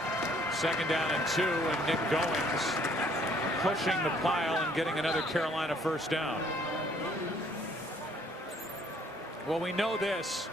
Second down and 2, and Nick Goings pushing the pile and getting another Carolina first down. Well, we know this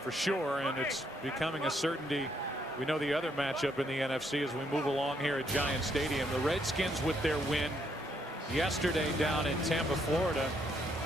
for sure, and it's becoming a certainty. We know the other matchup in the NFC as we move along here at Giant Stadium. The Redskins, with their win yesterday down in Tampa, Florida,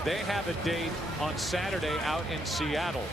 they have a date on Saturday out in Seattle.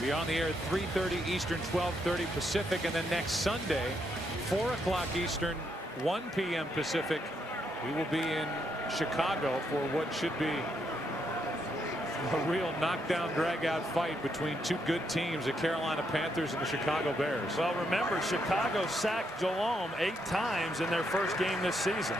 Be on the air at 3:30 Eastern, 12:30 Pacific, and then next Sunday, 4 o'clock Eastern, 1 p.m. Pacific, we will be in Chicago for what should be a real knockdown, drag-out fight between two good teams, the Carolina Panthers and the Chicago Bears. Well, remember, Chicago sacked Delhomme 8 times in their first game this season.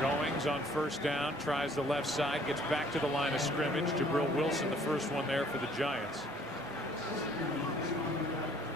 Goings on first down, tries the left side, gets back to the line of scrimmage. Jabril Wilson, the first one there for the Giants.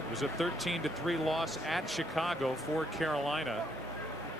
It was a 13-3 loss at Chicago for Carolina,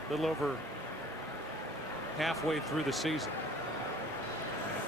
a little over halfway through the season.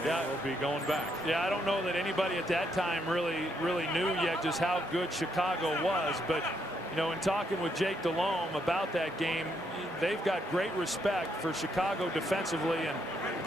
Yeah, we'll be going back. Yeah, I don't know that anybody at that time really knew yet just how good Chicago was, but you know, in talking with Jake Delhomme about that game, they've got great respect for Chicago defensively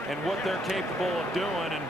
and what they're capable of doing. And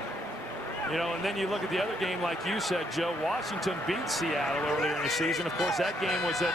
you know, and then you look at the other game, like you said, Joe, Washington beat Seattle earlier in the season. Of course, that game was at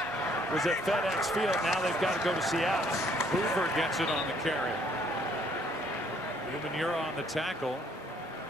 FedEx Field. Now they've got to go to Seattle. Hoover gets it on the carry. Umanura on the tackle.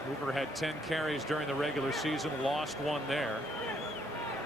Hoover had 10 carries during the regular season, lost 1 there.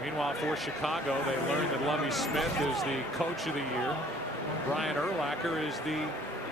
Meanwhile, for Chicago, they learned that Lovie Smith is the coach of the year. Brian Urlacher is the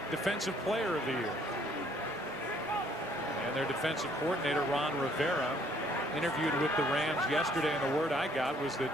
defensive player of the year. And their defensive coordinator, Ron Rivera, interviewed with the Rams yesterday, and the word I got was that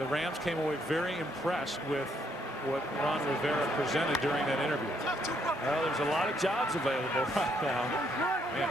the Rams came away very impressed with what Ron Rivera presented during that interview. Well, there's a lot of jobs available right now. Yeah.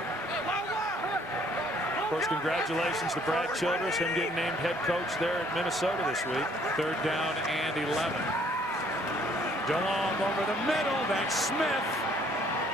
Of course, congratulations to Brad Childress, him getting named head coach there at Minnesota this week. Third down and 11. Delhomme over the middle. That's Smith.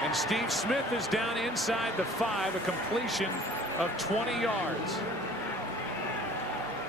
And Steve Smith is down inside the 5, a completion of 20 yards.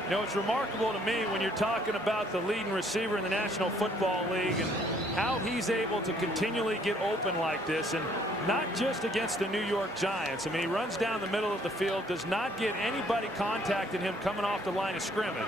You know, it's remarkable to me when you're talking about the leading receiver in the National Football League and how he's able to continually get open like this, and not just against the New York Giants. I mean, he runs down the middle of the field, does not get anybody contacting him coming off the line of scrimmage.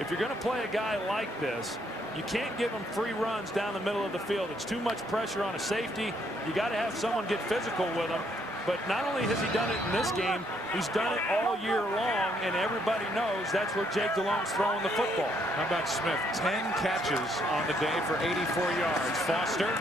If you're going to play a guy like this, you can't give him free runs down the middle of the field. It's too much pressure on a safety. You got to have someone get physical with him. But not only has he done it in this game, he's done it all year long, and everybody knows that's where Jake Delhomme's throwing the football. How about Smith? 10 catches on the day for 84 yards. Foster,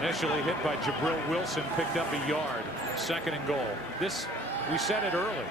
initially hit by Jabril Wilson, picked up a yard. Second and goal. This, we said it early,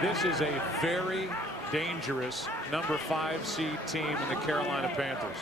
this is a very dangerous number 5 seed team in the Carolina Panthers.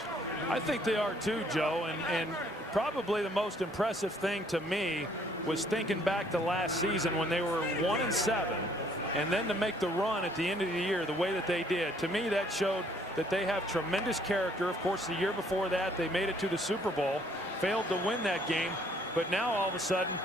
I think they are too, Joe, and probably the most impressive thing to me was thinking back to last season when they were 1-7, and then to make the run at the end of the year the way that they did. To me, that showed that they have tremendous character. Of course, the year before that, they made it to the Super Bowl, failed to win that game. But now all of a sudden,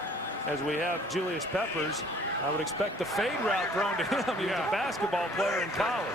as we have Julius Peppers, I would expect the fade route thrown to him. He was a basketball player in college.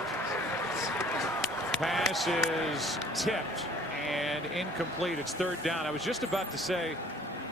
Pass is tipped and incomplete. It's third down. I was just about to say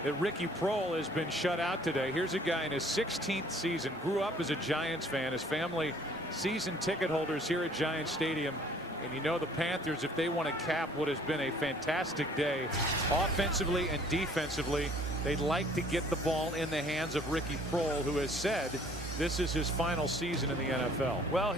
that Ricky Prohl has been shut out today. Here's a guy in his 16th season, grew up as a Giants fan. His family season ticket holders here at Giants Stadium. And you know the Panthers, if they want to cap what has been a fantastic day offensively and defensively, they'd like to get the ball in the hands of Ricky Prohl, who has said this is his final season in the NFL. Well,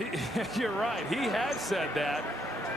you're right. He has said that.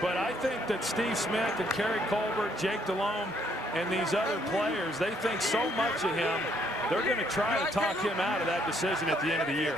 But I think that Steve Smith and Kerry Colbert, Jake Delhomme, and these other players, they think so much of him, they're going to try to talk him out of that decision at the end of the year.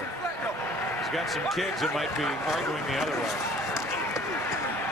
He's got some kids that might be arguing the other way.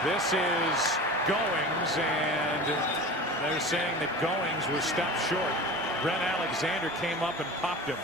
This is Goings, and they're saying that Goings was stopped short. Brent Alexander came up and popped him.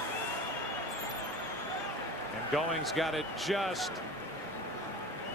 And Goings got it just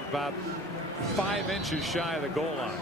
about 5 inches shy of the goal line.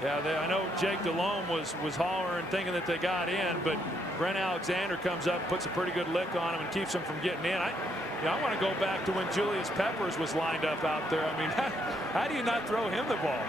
Yeah, I know Jake Delhomme was hollering, thinking that they got in, but Brent Alexander comes up, puts a pretty good lick on him, and keeps him from getting in. I want to go back to when Julius Peppers was lined up out there. I mean, how do you not throw him the ball?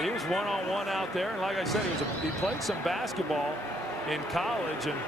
He was one-on-one out there, and like I said, he played some basketball in college, and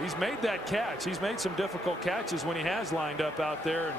he's made that catch. He's made some difficult catches when he has lined up out there and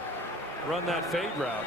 run that fade route.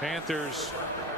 Panthers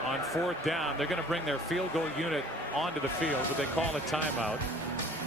on fourth down. They're going to bring their field goal unit onto the field, but they call a timeout.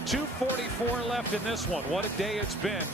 2:44 left in this one. What a day it's been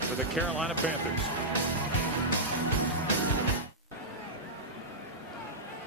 for the Carolina Panthers.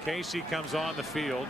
Casey comes on the field.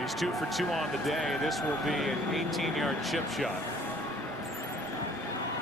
He's 2 for 2 on the day. This will be an 18-yard chip shot.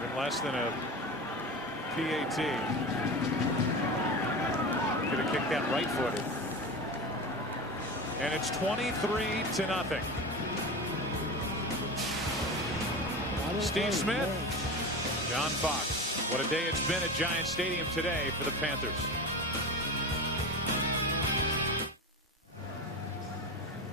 Been less than a PAT. Could have kicked that right-footed. And it's 23-0. Steve Smith, John Fox. What a day it's been at Giants Stadium today for the Panthers.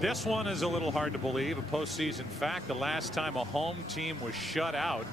This one is a little hard to believe. A postseason fact. The last time a home team was shut out,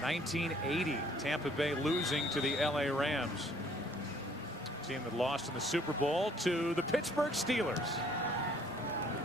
1980, Tampa Bay losing to the LA Rams. Team that lost in the Super Bowl to the Pittsburgh Steelers.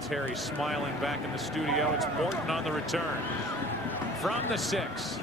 Terry smiling back in the studio. It's Morton on the return from the 6.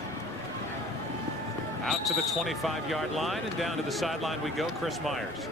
Out to the 25-yard line and down to the sideline we go. Chris Myers.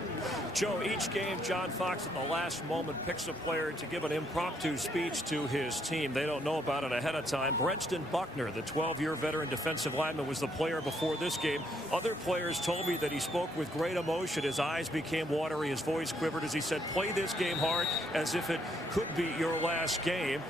Joe, each game John Fox at the last moment picks a player to give an impromptu speech to his team. They don't know about it ahead of time. Brenston Buckner, the 12-year veteran defensive lineman, was the player before this game. Other players told me that he spoke with great emotion. His eyes became watery. His voice quivered as he said, play this game hard as if it could be your last game.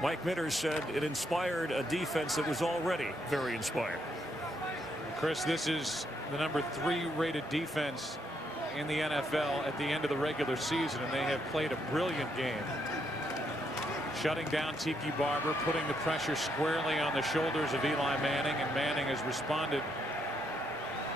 Mike Mitters said it inspired a defense that was already very inspired. Chris, this is the number 3 rated defense in the NFL at the end of the regular season, and they have played a brilliant game. Shutting down Tiki Barber, putting the pressure squarely on the shoulders of Eli Manning, and Manning has responded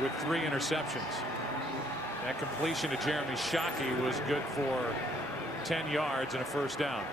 with 3 interceptions. That completion to Jeremy Shockey was good for 10 yards and a first down.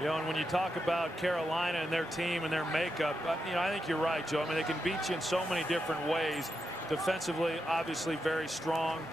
You know, and when you talk about Carolina and their team and their makeup, you know, I think you're right, Joe. I mean, they can beat you in so many different ways. Defensively, obviously very strong.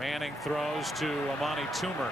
Manning throws to Amani Toomer,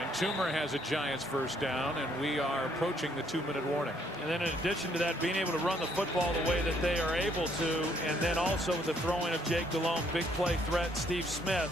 and Toomer has a Giants first down, and we are approaching the 2-minute warning. And then in addition to that, being able to run the football the way that they are able to, and then also with the throwing of Jake Delhomme, big play threat, Steve Smith.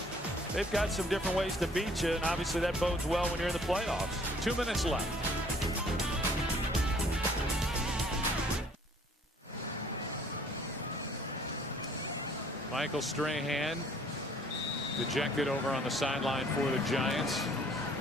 They've got some different ways to beat you, and obviously that bodes well when you're in the playoffs. 2 minutes left. Michael Strahan dejected over on the sideline for the Giants.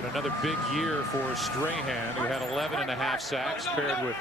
But another big year for Strahan, who had 11.5 sacks, paired with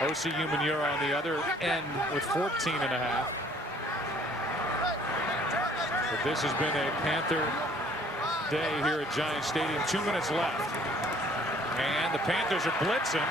O.C. Umenyiora on the other end with 14.5. But this has been a Panther day here at Giants Stadium. 2 minutes left. And the Panthers are blitzing.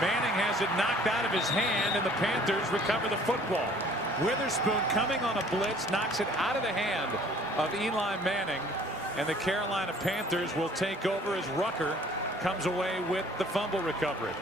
Manning has it knocked out of his hand, and the Panthers recover the football. Witherspoon coming on a blitz, knocks it out of the hand of Eli Manning. And the Carolina Panthers will take over as Rucker comes away with the fumble recovery.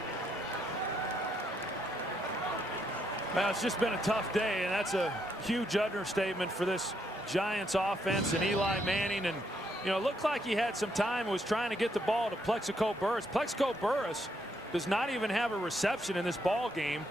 Well, it's just been a tough day, and that's a huge understatement for this Giants offense and Eli Manning. And you know, it looked like he had some time, was trying to get the ball to Plexico Burress. Plexico Burress does not even have a reception in this ball game.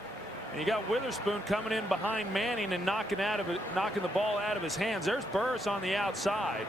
And you got Witherspoon coming in behind Manning and knocking the ball out of his hands. There's Burress on the outside.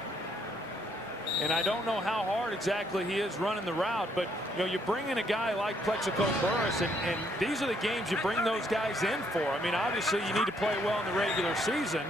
And I don't know how hard exactly he is running the route, but you know, you bring in a guy like Plexico Burress, and these are the games you bring those guys in for. I mean, obviously you need to play well in the regular season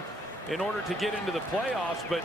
in order to get into the playoffs, but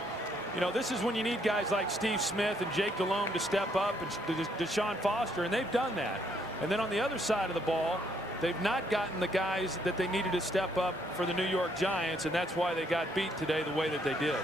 you know, this is when you need guys like Steve Smith and Jake Delhomme to step up, and Deshaun Foster, and they've done that. And then on the other side of the ball, they've not gotten the guys that they needed to step up for the New York Giants, and that's why they got beat today the way that they did.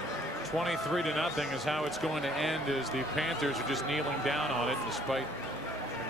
23-0 is how it's going to end, as the Panthers are just kneeling down on it. Despite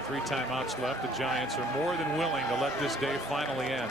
3 timeouts left, the Giants are more than willing to let this day finally end.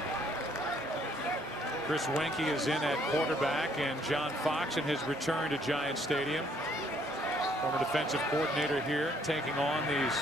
Chris Wenke is in at quarterback, and John Fox in his return to Giant Stadium. Former defensive coordinator here taking on these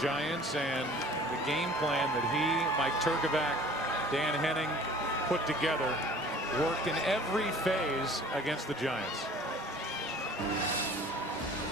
Giants, and the game plan that he, Mike Turkovac, Dan Henning put together worked in every phase against the Giants.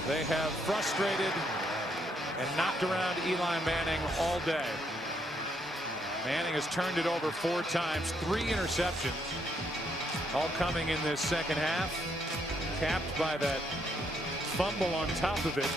They have frustrated and knocked around Eli Manning all day. Manning has turned it over 4 times, 3 interceptions, all coming in this second half, capped by that fumble on top of it.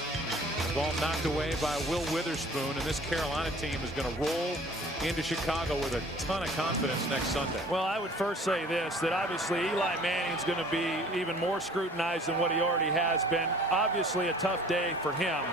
Ball knocked away by Will Witherspoon, and this Carolina team is going to roll into Chicago with a ton of confidence next Sunday. Well, I would first say this, that obviously Eli Manning's going to be even more scrutinized than what he already has been. Obviously a tough day for him,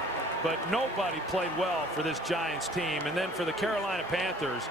but nobody played well for this Giants team. And then for the Carolina Panthers,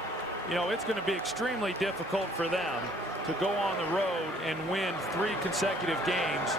you know, it's going to be extremely difficult for them to go on the road and win 3 consecutive games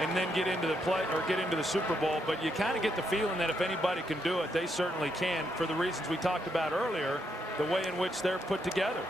and then get into the Super Bowl. But you kind of get the feeling that if anybody can do it, they certainly can, for the reasons we talked about earlier, the way in which they're put together.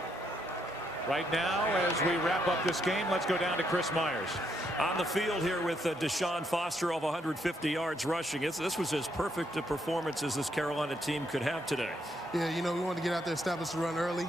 Right now, as we wrap up this game, let's go down to Chris Myers. On the field here with Deshaun Foster of 150 yards rushing. This was as perfect a performance as this Carolina team could have today. Yeah, you know, we wanted to get out there, establish the run early.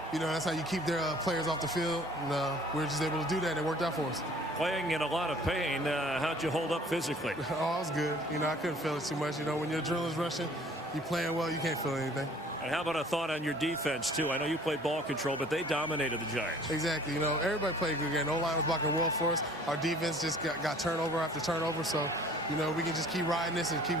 You know, that's how you keep their players off the field. And we were just able to do that, and it worked out for us. Playing in a lot of pain, how'd you hold up physically? Oh, I was good. You know, I couldn't feel it too much. You know, when your adrenaline's rushing, you're playing well, you can't feel anything. And how about a thought on your defense, too? I know you played ball control, but they dominated the Giants. Exactly. You know, everybody played a good game. The O-line was blocking well for us. Our defense just got turnover after turnover. So, you know, we can just keep riding this and keep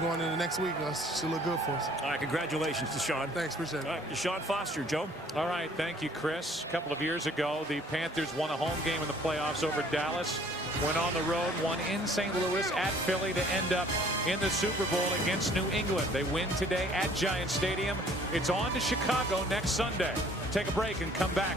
going into next week. It should look good for us. All right, congratulations, Deshaun. Thanks, appreciate it. All right, Deshaun Foster, Joe. All right, thank you, Chris. A couple of years ago, the Panthers won a home game in the playoffs over Dallas. Went on the road, won in St. Louis at Philly to end up in the Super Bowl against New England. They win today at Giant Stadium. It's on to Chicago next Sunday. Take a break and come back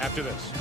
after this.